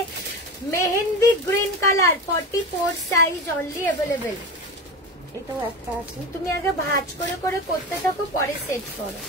mehendi green colour 44 size only available. এটাও একটা আছে। তুমি আগে ভাঁজ করে করে করতে থাকো, পরে সেট করো।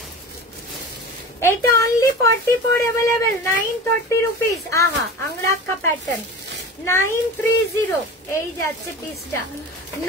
এটা অনলি 44 অ্যাভেলেবেল, 930 রুপিস। আহা, আংরাক্কা প্যাটার্ন 930। এই যাচ্ছে পিসটা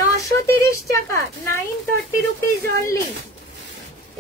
930 টাকা, 930 রুপিস অনলি।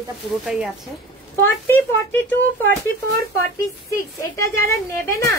এটা পুরোটাই আছে 40, 42, 44, 46। এটা যারা নেবে না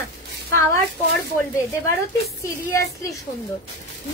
পাওয়ার পর বলবে দেবারতী সিরিয়াসলি সুন্দর।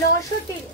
930।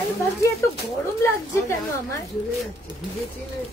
আমি ভাবছি এত গরম লাগছে কেন আমার?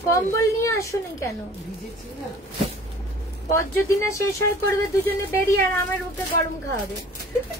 কম্বল নিয়ে আসুনি কেন? পথ যদি না শেষ হয়ে করবে দুজনে বেরিয়ে, আর আমার ওকে গরম খাওয়াবে।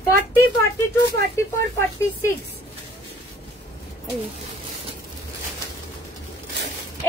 40, 42, 44, 46।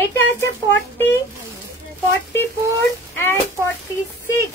এটা আছে 40, 44 and 46।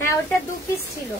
হ্যাঁ, ওটা 2 পিস ছিল।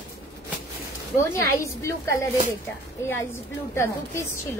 বৌনি আইস ব্লু কালারের, এটা এই আইস ব্লুটা 2 পিস ছিল।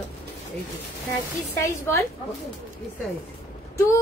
হ্যাঁ, কি সাইজ বল? 2।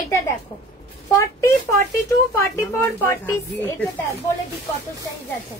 এটা দেখো 40, 42, 44, 46। এটা বলে দি কত সাইজ আছে।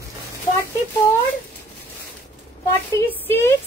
44, 46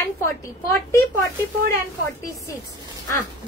and 40, 40, 44 and 46।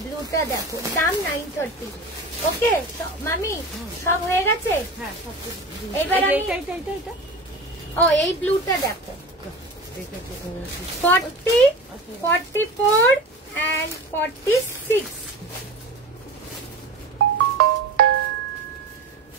ব্লুটা দেখো, দাম 930। ওকে মামি, সব হয়ে গেছে। এবার এই ব্লুটা দেখো 40, 44 and 46।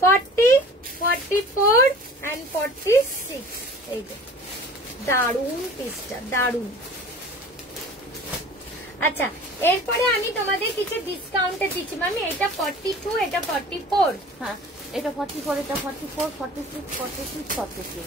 40, 44 and 46। এই যে দারুন পিসটা, দারুন। আচ্ছা, এরপরে আমি তোমাদের কিছু ডিসকাউন্টে দিচ্ছি মামি। এটা 42, এটা 44। হ্যাঁ, এটা 44, এটা 44, 46, 46, 46।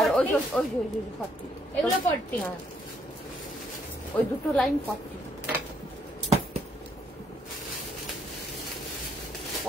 আর ওই 40 এগুলো 40। হ্যাঁ, ওই দুটো লাইন 40,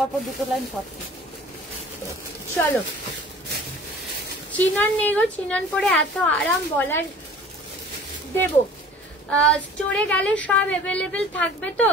অল্প দুটো লাইন 40। চলো, চিনন নেই গো, চিনন পরে এত আরাম বলার দেবো। স্টোরে গেলে সব অ্যাভেলেবেল থাকবে তো?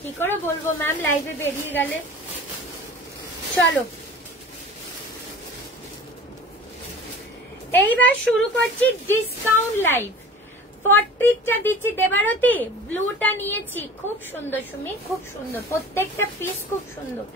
কি করে বলবো ম্যাম, লাইভে বেরিয়ে গেলে। চলো, এইবার শুরু করছি ডিসকাউন্ট লাইভ। 40টা দিচ্ছি দেবারতী। ব্লুটা নিয়েছি, খুব সুন্দর সুমি, খুব সুন্দর, প্রত্যেকটা পিস খুব সুন্দর।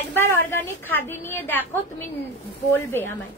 একবার অর্গানিক খাদি নিয়ে দেখো, তুমি বলবে আমায়।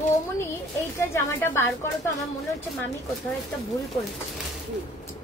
বৌমনি, এইটা জামাটা বার করো তো, আমার মনে হচ্ছে মামি কোথাও একটা ভুল করেছে।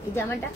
এই জামাটা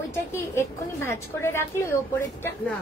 ওইটা কি এক্ষুনি ভাঁজ করে রাখলে? ওপরেরটা না,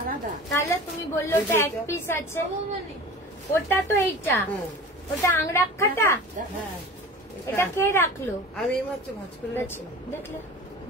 আলাদা। তাহলে তুমি বললো ওটা এক পিস আছে। ওটা তো এইটা, ওটা আংরাক্ষাটা। এটা কে রাখলো? আমি মাত্র ভাঁজ করে দেখলে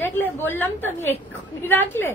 দেখলে, বললাম তো আমি এক্ষুনি রাখলে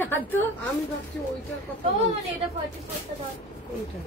না তো। আমি ভাবছি ওইটার কথা। এটা 44টা বল। কোনটা?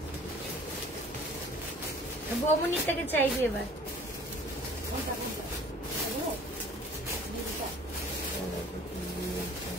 বৌমনির থেকে চাইবি এবার।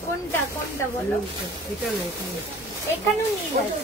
কোনটা কোনটা বলো? এটা না, এখানেও নীল আছে,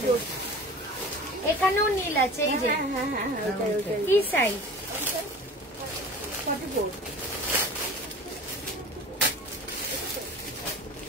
এখানেও নীল আছে। এই যে কি সাইজ? 44।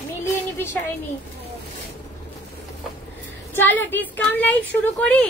মিলিয়ে নিবি শাইনি। চলো ডিসকাউন্ট লাইভ শুরু করি।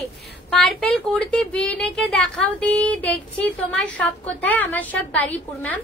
পার্পেল কুর্তি বিএনএকে দেখাও দি। দেখছি তোমার সব কোথায়? আমার সব বাড়িপুর ম্যাম।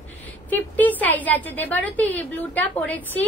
50 সাইজ আছে দেবারতী, ব্লুটা পরেছি।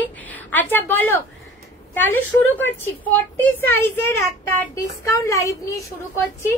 আচ্ছা বলো, তাহলে শুরু করছি। 40 সাইজের একটা ডিসকাউন্ট লাইভ নিয়ে শুরু করছি।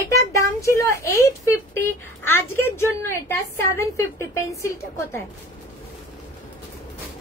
এটার দাম ছিল 850, আজকের জন্য এটা 750। পেন্সিলটা কোথায়?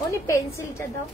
উনি পেন্সিলটা দাও।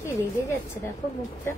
কি রেগে যাচ্ছে দেখো মুখটা।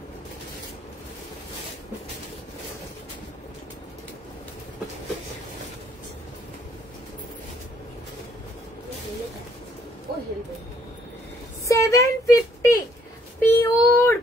750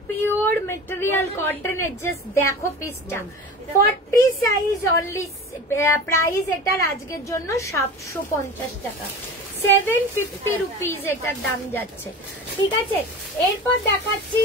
পিওর মেটেরিয়াল কটনের। জাস্ট দেখো পিসটা, 40 সাইজ অনলি। প্রাইস এটার আজকের জন্য 750 টাকা, 750 রুপিস এটার দাম যাচ্ছে। ঠিক আছে, এরপর দেখাচ্ছি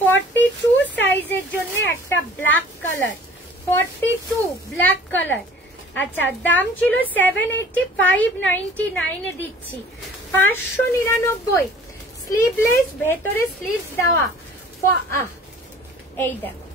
42 সাইজের জন্য একটা ব্ল্যাক কালার, 42 ব্ল্যাক কালার। আচ্ছা, দাম ছিল 780, 599 এ দিচ্ছি, 599। স্লিভলেস, ভেতরে স্লিভস দেওয়া। এই দেখো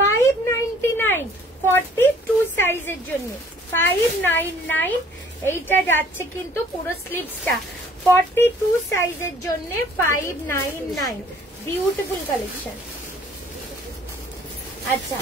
599, 42 সাইজের জন্য 599। এইটা যাচ্ছে কিন্তু পুরো স্লিভসটা 42 সাইজের জন্য 599। Beautiful collection. আচ্ছা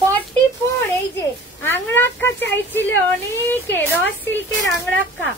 44, এই যে আংরাক্ষা চাইছিলে অনেকে, র সিল্কের আংরাক্ষা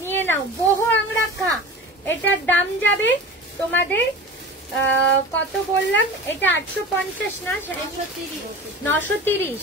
নিয়ে নাও, বহু আংরাক্ষা। এটার দাম যাবে তোমাদের কত বললাম, এটা 850 না, 930, 930,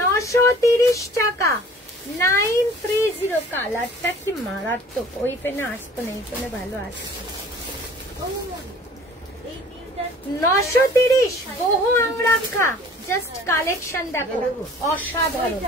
930 টাকা, 930। কালারটা কি মারাত্মক, ওই পেনে আসবো না, এই পেনে ভালো আসছে। 930 বহু আংরাক্ষা। জাস্ট কালেকশন দেখো, অসাধারণ।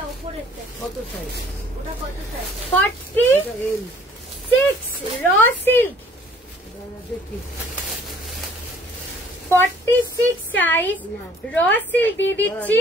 46 raw silk, 46 size raw silk দিয়ে দিচ্ছি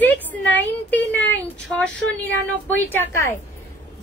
699, 699 টাকায়।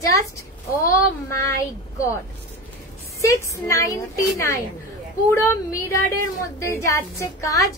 Just oh my god, 699। পুরো মিররের মধ্যে যাচ্ছে কাজ,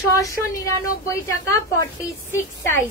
699 টাকা, 46 সাইজ,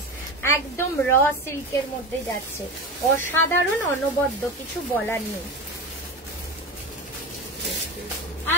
একদম র সিল্কের মধ্যে যাচ্ছে। অসাধারণ, অনবদ্য, কিছু বলার নেই।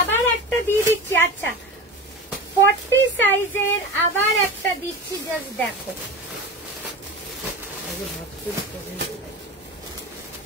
আবার একটা দিয়ে দিচ্ছি। আচ্ছা 40 সাইজের আবার একটা দিচ্ছি, জাস্ট দেখো।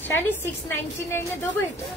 শাড়ি 699 এ দেবো এটা,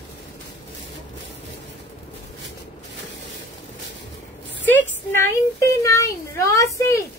699 র সিল্ক,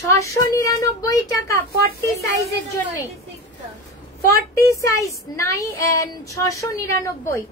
699 টাকা, 40 সাইজের জন্য। 40 সাইজ 699,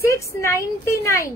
699,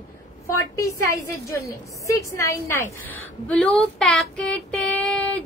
40 সাইজের জন্য 699। ব্লু প্যাকেটে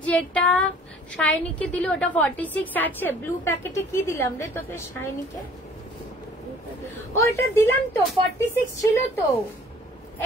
যেটা শাইনিকে দিল ওটা 46 আছে। ব্লু প্যাকেটে কি দিলাম রে তোকে শাইনিকে? ওটা দিলাম তো, 46 ছিল তো,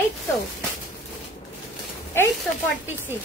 এই তো 46।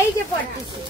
এই যে 46,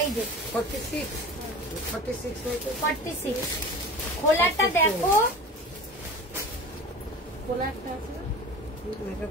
এই যে 46। খোলাটা দেখো,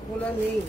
খোলা নেই,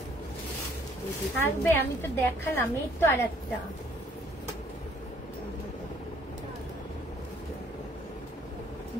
থাকবে। আমি তো দেখালাম, এই তো আর একটা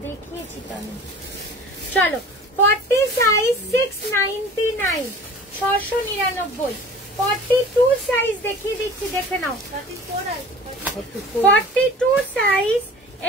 দেখিয়েছি তো আমি। চলো 40 সাইজ 699, 699। 42 সাইজ দেখিয়ে দিচ্ছি, দেখে নাও। 42 সাইজ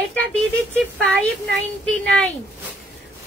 এটা দিয়ে দিচ্ছি 599,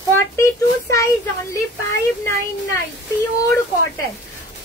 42 size only 599, pure cotton.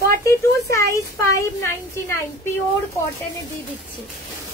42 size 599, pure কটনে দিয়ে দিচ্ছি।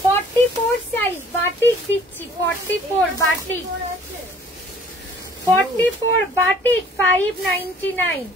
44 সাইজ বাটিক দিচ্ছি, 44 বাটিক, 44 বাটিক 599।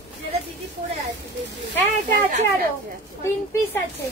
হ্যাঁ এটা আছে, আরো 3 পিস আছে,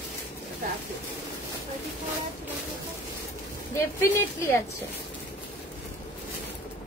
ডেফিনেটলি আছে।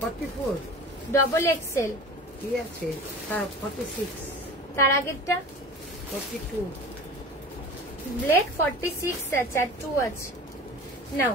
44 ডবল এক্সেল কি আছে? 46 তার আগেরটা 42 ব্লেড 46 আছে, আর 2 আছে। নাও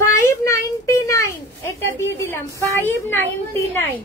599, এটা দিয়ে দিলাম 599।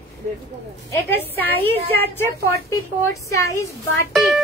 এটা সাইজ যাচ্ছে 44 size batik.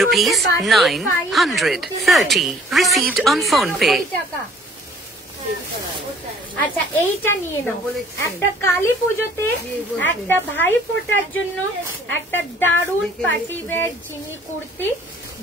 Rupees 930 received on phone pay. আচ্ছা এইটা নিয়ে নাও, একটা কালী পুজোতে, একটা ভাই ফোটার জন্য একটা দারুণ পার্টি ওয়্যার জিনি কুর্তি,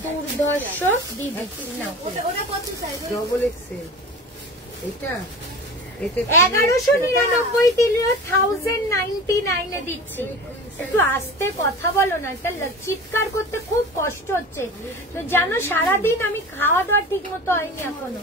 দুর্ধর্ষ দিয়ে দিচ্ছি। নাও ডবল এক্সেল, এটা 1199 দিল, 1099 এ দিচ্ছি। একটু আস্তে কথা বলো না, এটা চিৎকার করতে খুব কষ্ট হচ্ছে। হচ্ছে। তো জানো সারাদিন আমি খাওয়া দাওয়া ঠিক মতো হয়নি এখনো।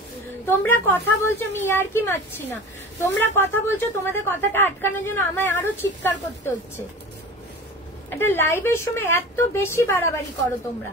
তোমরা কথা বলছো, আমি ইয়ার্কি মারছি না, তোমরা কথা বলছো, তোমাদের কথাটা আটকানোর জন্য আমায় আরো চিৎকার করতে হচ্ছে। একটা লাইভের সময় এত বেশি বাড়াবাড়ি করো তোমরা।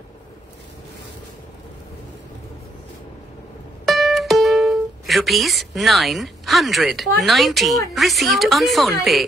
Rupees 990 received on phone pay.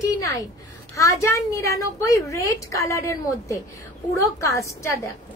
1099 red কালারের মধ্যে পুরো কাজটা দেখো,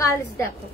কাজ দেখো।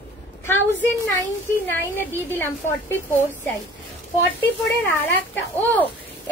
1099 এ দিয়ে দিলাম 44 সাইজ। 44 এর আর একটা,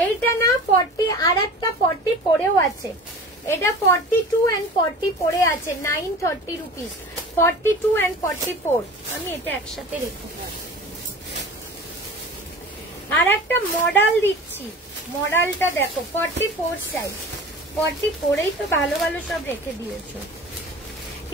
এইটা না 40, আর একটা 44 এও আছে। এটা 42 and 44 এ আছে, 930 রুপিস। 42 and 44 আমি এটা একসাথে রেখে আর একটা মডেল দিচ্ছি, মডেলটা দেখো 44 সাইজ। 44 এই তো ভালো ভালো সব রেখে দিয়েছো।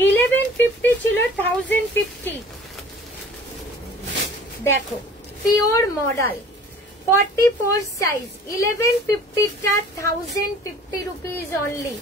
1150 ছিল, 1050 দেখো পিওর মডেল 44 সাইজ। 1150টা 1050 রুপিস অনলি,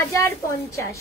1050।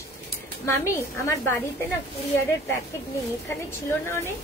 মামি আমার বাড়িতে না কুরিয়ারের প্যাকেট নেই, এখানে ছিল না অনেক,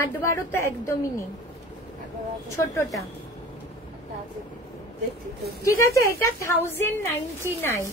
8-12 তো একদমই নেই, ছোটটা। ঠিক আছে, এটা 1099।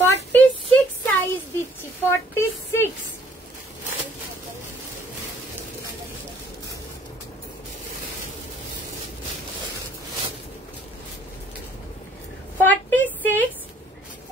46 সাইজ দিচ্ছি, 46।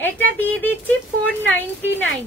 এটা দিয়ে দিচ্ছি 499,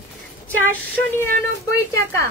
499 টাকা।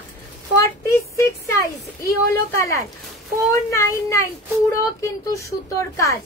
46 সাইজ ইয়েলো কালার, 499। পুরো কিন্তু সুতোর কাজ,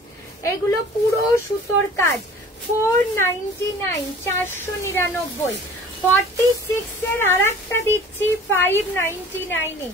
এগুলো পুরো সুতোর কাজ। 499, 499। 46 এর আর একটা দিচ্ছি 599 এ,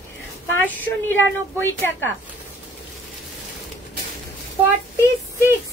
599 টাকা। 46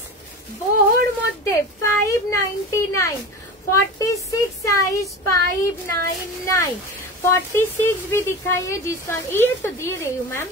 बोहर मध्य 599, 46 साइज 599। 46 भी दिखाइए डिस्काउंट, ये तो दे रही हूँ मैम।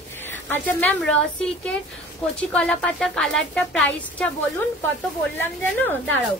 अच्छा मैम র সিল্কের কচি কলা পাতা কালারটা প্রাইসটা বলুন কত বললাম জানো, দাঁড়াও।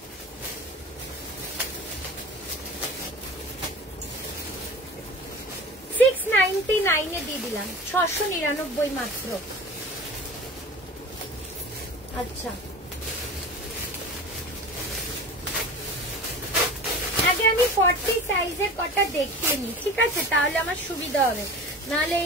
$699 দিয়ে দিলাম, 699 মাত্র। আচ্ছা আগে আমি 40 সাইজের কটা দেখিয়ে নি, ঠিক আছে, তাহলে আমার সুবিধা হবে। নাহলে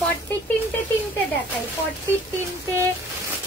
40 তিনটে দেখাই, 40 তিনটে,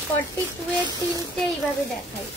42 এর তিনটে, এইভাবে দেখাই।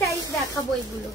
সাইজ দেখাবো এগুলো।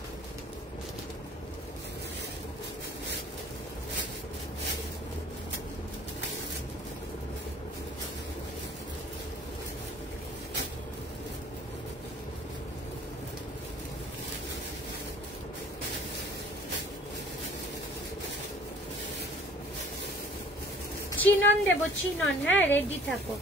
চিনন দেবো, চিনন, হ্যাঁ রেডি থাকো।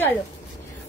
চলো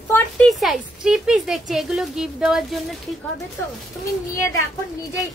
40 সাইজ 3 পিস দেখছি, এগুলো গিফট দেওয়ার জন্য ঠিক হবে তো? তুমি নিয়ে দেখো নিজেই,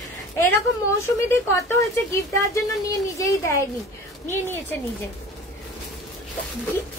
এরকম মৌসুমীদের কত হয়েছে গিফট দেওয়ার জন্য নিয়ে নিজেই দেয়নি, নিয়ে নিয়েছে নিজে।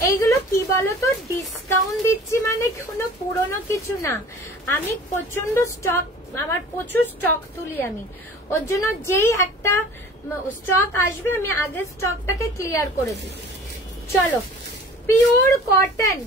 এইগুলো কি বলতো, ডিসকাউন্ট দিচ্ছি মানে কোনো পুরনো কিছু না, আমি প্রচন্ড স্টক, আমার প্রচুর স্টক তুলি আমি, ওর জন্য যেই একটা স্টক আসবে আমি আগের স্টকটাকে ক্লিয়ার করে দিই। চলো পিওর কটন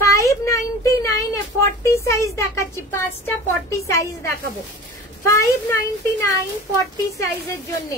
599 এ 40 সাইজ দেখাচ্ছি, 5টা 40 সাইজ দেখাবো। 599 40 সাইজের জন্য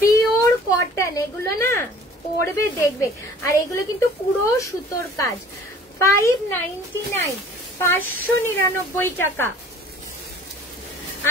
পিওর কটন, এগুলো না পরবে দেখবে, আর এগুলো কিন্তু পুরো সুতোর কাজ। 599, 599 টাকা।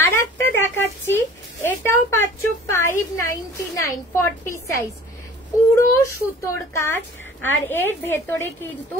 আর একটা দেখাচ্ছি, এটাও পাচ্ছ 599 40 সাইজ, পুরো সুতোর কাজ। আর এর ভেতরে কিন্তু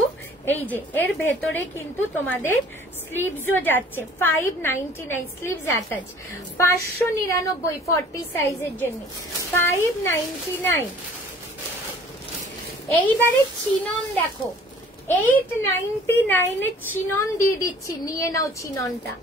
এই যে এর ভেতরে কিন্তু তোমাদের স্লিভসও যাচ্ছে, 599 স্লিভস অ্যাটাচ, 599 40 সাইজের জন্য 599। এইবারে চিনন দেখো, 899 এর চিনন দিয়ে দিচ্ছি, নিয়ে নাও চিননটা।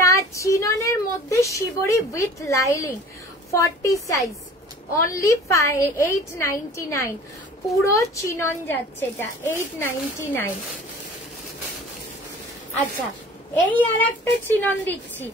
তার চিননের মধ্যে শিবরি উইথ লাইলিং 40 সাইজ, অনলি 899, পুরো চিনন যাচ্ছে এটা 899। আচ্ছা, এই আর একটা চিনন দিচ্ছি,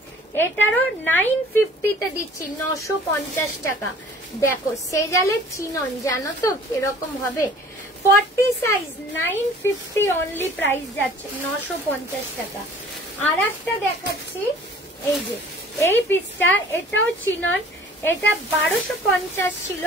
এটারও 950 তে দিচ্ছি, 950 টাকা। দেখো সেজালের চিনন জানো তো কিরকম হবে, 40 সাইজ 950 অনলি প্রাইস যাচ্ছে, 950 টাকা। আর একটা দেখাচ্ছি, এই যে এই পিসটা, এটাও চিনন, এটা 1250 ছিল,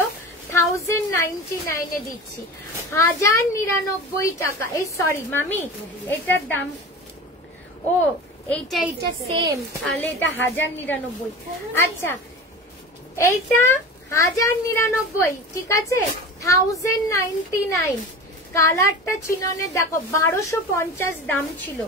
1099 এ দিচ্ছি, 1099 টাকা। এই সরি মামি, এটার দাম, ও এইটা সেম, তাহলে এটা 1099। আচ্ছা, এইটা 1099, ঠিক আছে, 1099। কালারটা চিননের দেখো 1250 দাম ছিল,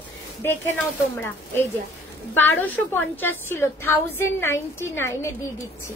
দেখে নাও তোমরা, এই যে 1250 ছিল, 1099 এ দিয়ে দিচ্ছি,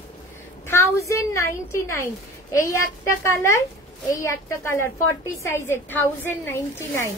1099। এই একটা কালার, এই একটা কালার 40 সাইজের, 1099।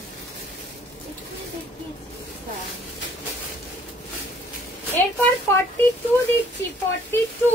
এরপর 42 দিচ্ছি, 42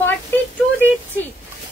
42 দিচ্ছি,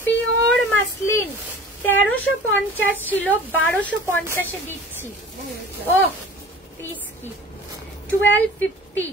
পিওর মাসলিন, 1350 ছিল, 1250 এ দিচ্ছি। ও পিস কি 1250,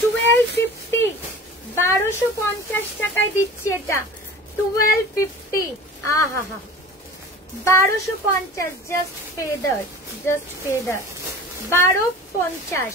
1250, 1250 টাকায় দিচ্ছি এটা, 1250। আহা হা, 1250, জাস্ট ফেদার, জাস্ট ফেদার, 1250,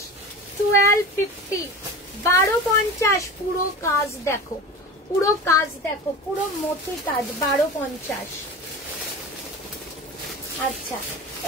1250, 1250। পুরো কাজ দেখো, পুরো কাজ দেখো, পুরো মোটি কাজ, 1250। আচ্ছা,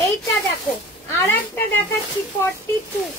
এইটা দেখো, আর একটা দেখাচ্ছি 42,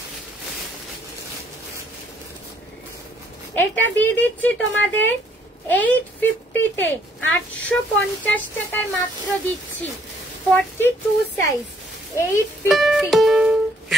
এটা দিয়ে দিচ্ছি তোমাদের 850 তে, 850 টাকায় মাত্র দিচ্ছি, 42 size, 850।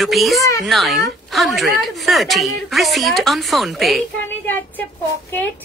Rupees 930 received on phone pay. এইখানে যাচ্ছে পকেট,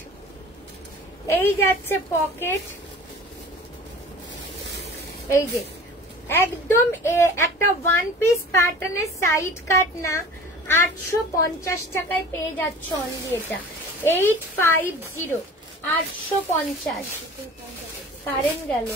এই যাচ্ছে পকেট, এই যে একদম একটা ওয়ান পিস প্যাটার্নের সাইড কাট না, 850 টাকায় পেয়ে যাচ্ছ অনলি এটা, 850, 850। কারেন্ট গেল,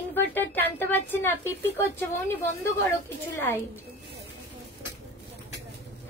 ইনভার্টার টানতে পারছি না, পিপি করছে, বৌনি বন্ধ করো কিছু লাইট।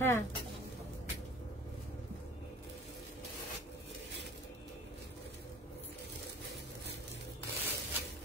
হ্যাঁ,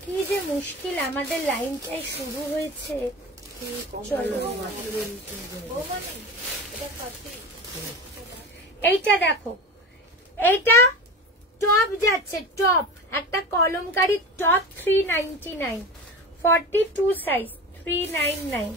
কি যে মুশকিল, আমাদের লাইনটাই শুরু হয়েছে। চলো, এইটা দেখো, এইটা টপ যাচ্ছে, টপ একটা Kalamkari top, 399, 42 size, 399,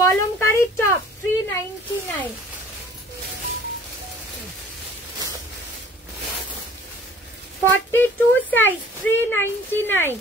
Kalamkari top 399, 42 size, 399,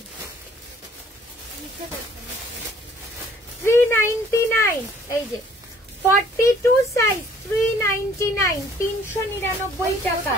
399। এই যে 42 সাইজ, 399, 399 টাকা।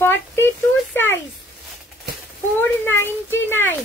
42 সাইজ, 499,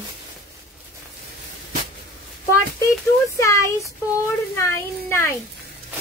42 সাইজ, 499,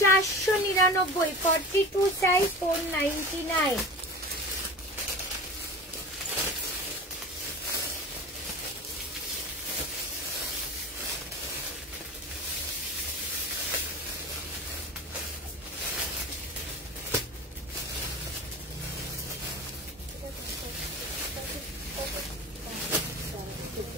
499, 42 সাইজ, 499।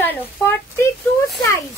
চলো 42 সাইজ,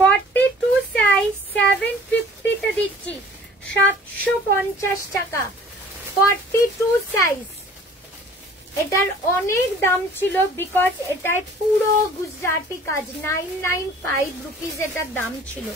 42 সাইজ 750 তে দিচ্ছি 750 টাকা। 42 সাইজ, এটার অনেক দাম ছিল বিকজ এটায় পুরো গুজরাটি কাজ। 995 রুপিস এটার দাম ছিল,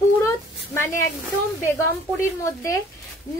পুরো মানে একদম বেগমপুরীর মধ্যে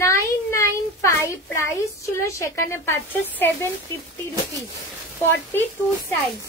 995 প্রাইস ছিল, সেখানে পাচ্ছ 750 রুপিস। 42 সাইজ।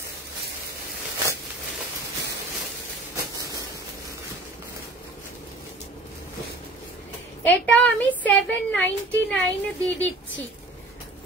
এটাও আমি 799 দিয়ে দিচ্ছি।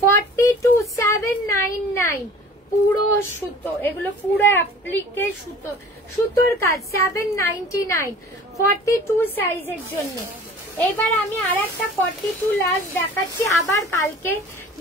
42 799 পুরো সুতো, এগুলো পুরো অ্যাপ্লিকে সুতো, সুতোর কাজ 799 42 সাইজের জন্য। এবার আমি আর একটা 42 লাস্ট দেখাচ্ছি, আবার কালকে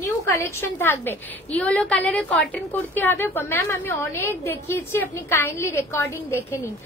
নিউ কালেকশন থাকবে। ইয়েলো কালারে কটন কুর্তি হবে ম্যাম, আমি অনেক দেখিয়েছি, আপনি কাইন্ডলি রেকর্ডিং দেখে নিন।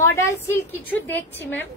মডেল সিল্ক কিছু দেখছি ম্যাম,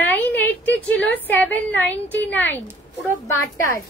980 ছিল 799 পুরো বাটার,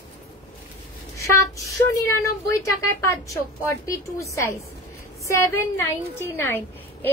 799 টাকায় পাচ্ছ 42 সাইজ 799।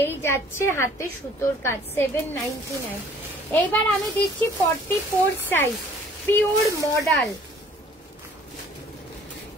এই যাচ্ছে হাতে সুতোর কাজ 799। এবার আমি দিচ্ছি 44 সাইজ পিওর মডেল,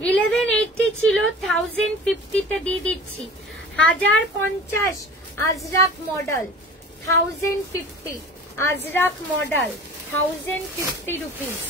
1180 ছিল 1050 তে দিয়ে দিচ্ছি 1050 Ajrak model 1050 Ajrak model 1050 rupees.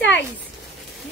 Size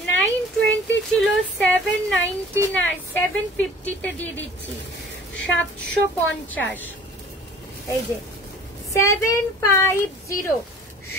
920 ছিল 750 তে দিয়ে দিচ্ছি 750। এই যে 750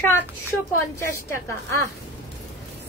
750 টাকা।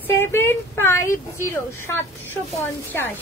750 750।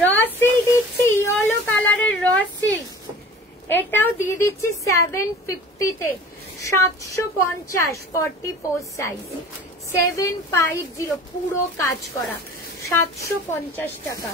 র সিল্ক দিচ্ছি, ইয়েলো কালারের র সিল্ক, এটাও দিয়ে দিচ্ছি 750 তে 750 44 সাইজ 750 পুরো কাজ করা 750 টাকা।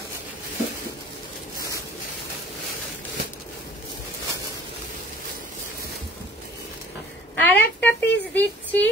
আর একটা পিস দিচ্ছি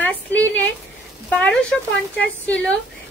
মাসলিনে, 1250 ছিল,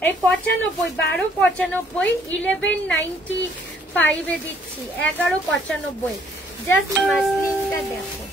এই 95 1295 1195 এ দিচ্ছি 1195। জাস্ট মাসলিনটা দেখো,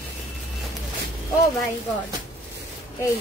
ও মাই গড, এই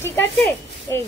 ঠিক আছে। এই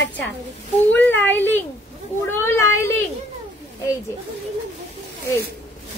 আচ্ছা ফুল লাইলিং, পুরো লাইলিং, এই যে এই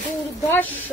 দুর্ধর্ষ।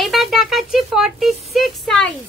এইবার দেখাচ্ছি 46 সাইজ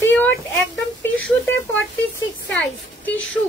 পিওর একদম টিস্যুতে 46 সাইজ টিস্যু,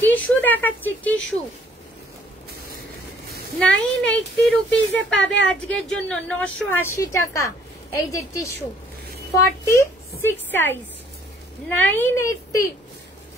টিস্যু দেখাচ্ছি টিস্যু 980 রুপিসে পাবে আজকের জন্য 980 টাকা। এই যে টিস্যু 46 সাইজ 980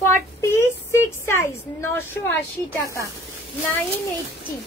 46 সাইজ 980 টাকা 980।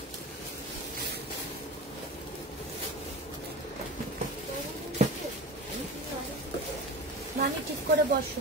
মামি ঠিক করে বসো।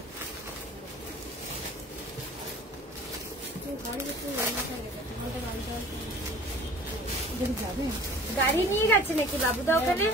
গাড়ি নিয়ে গেছে নাকি বাবুদা ওখানে?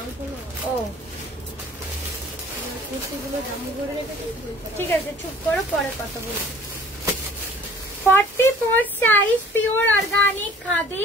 ও ঠিক আছে, চুপ করো, পরে কথা বলছি। 44 size pure organic khadi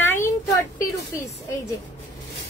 930 rupees. এই যে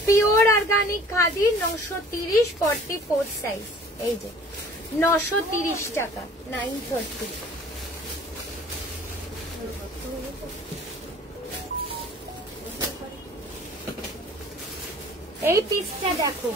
পিওর অর্গানিক খাদি 930 44 সাইজ, এই যে 930 টাকা 930। এই পিসটা দেখো,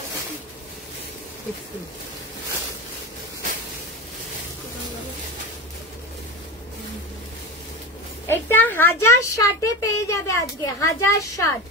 এটা 1060 পেয়ে যাবে আজকে 1060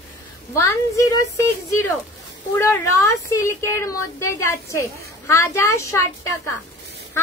1060 পুরো র সিল্কের মধ্যে যাচ্ছে 1060 টাকা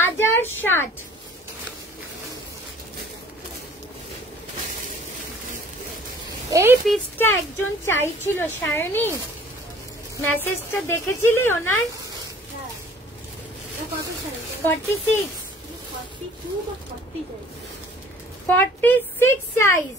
1060। এই পিসটা একজন চাইছিল সায়নী, মেসেজটা দেখেছিলি ওনার? 46 46 সাইজ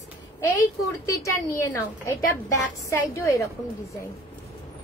এই কুর্তিটা নিয়ে নাও। এটা ব্যাক সাইডও এরকম ডিজাইন।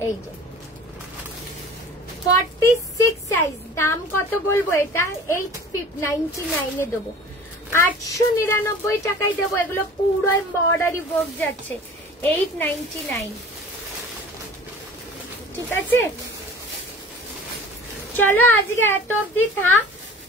এই যে 46 সাইজ। দাম কত বলবো? এটা 899 এ দেবো, 899 টাকায় দেবো। এগুলো পুরো এমব্রয়ডারি ওয়ার্ক যাচ্ছে, 899। ঠিক আছে, চলো আজকে এত অব্দি থাক।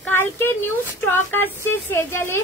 কালকে নিউ স্টক আসছে সেজালে,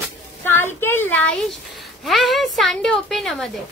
কালকে লাইভ। হ্যাঁ হ্যাঁ, সানডে ওপেন আমাদের।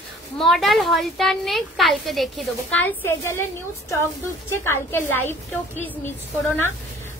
মডেল হলটার নেই, কালকে দেখিয়ে দেবো। কাল সেজালে নিউ স্টক ঢুকছে, কালকে লাইভ কেউ প্লিজ মিস করো না।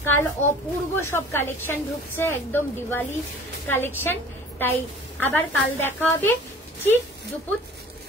কাল অপূর্ব সব কালেকশন ঢুকছে, একদম দিওয়ালি কালেকশন। তাই আবার কাল দেখা হবে ঠিক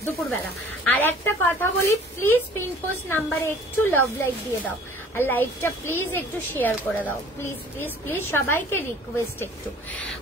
দুপুরবেলা। আর একটা কথা বলি, প্লিজ পিন পোস্ট নাম্বারে একটু লাভ লাইক দিয়ে দাও, আর লাইকটা প্লিজ একটু শেয়ার করে দাও। প্লিজ প্লিজ প্লিজ সবাইকে রিকোয়েস্ট, একটু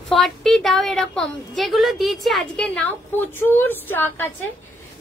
40 দাও। এরকম যেগুলো দিয়েছি আজকে নাও, প্রচুর স্টক আছে,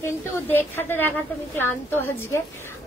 কিন্তু দেখাতে দেখাতে আমি ক্লান্ত আজকে।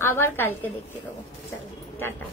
আবার কালকে দেখিয়ে দেবো। চলো টাটা।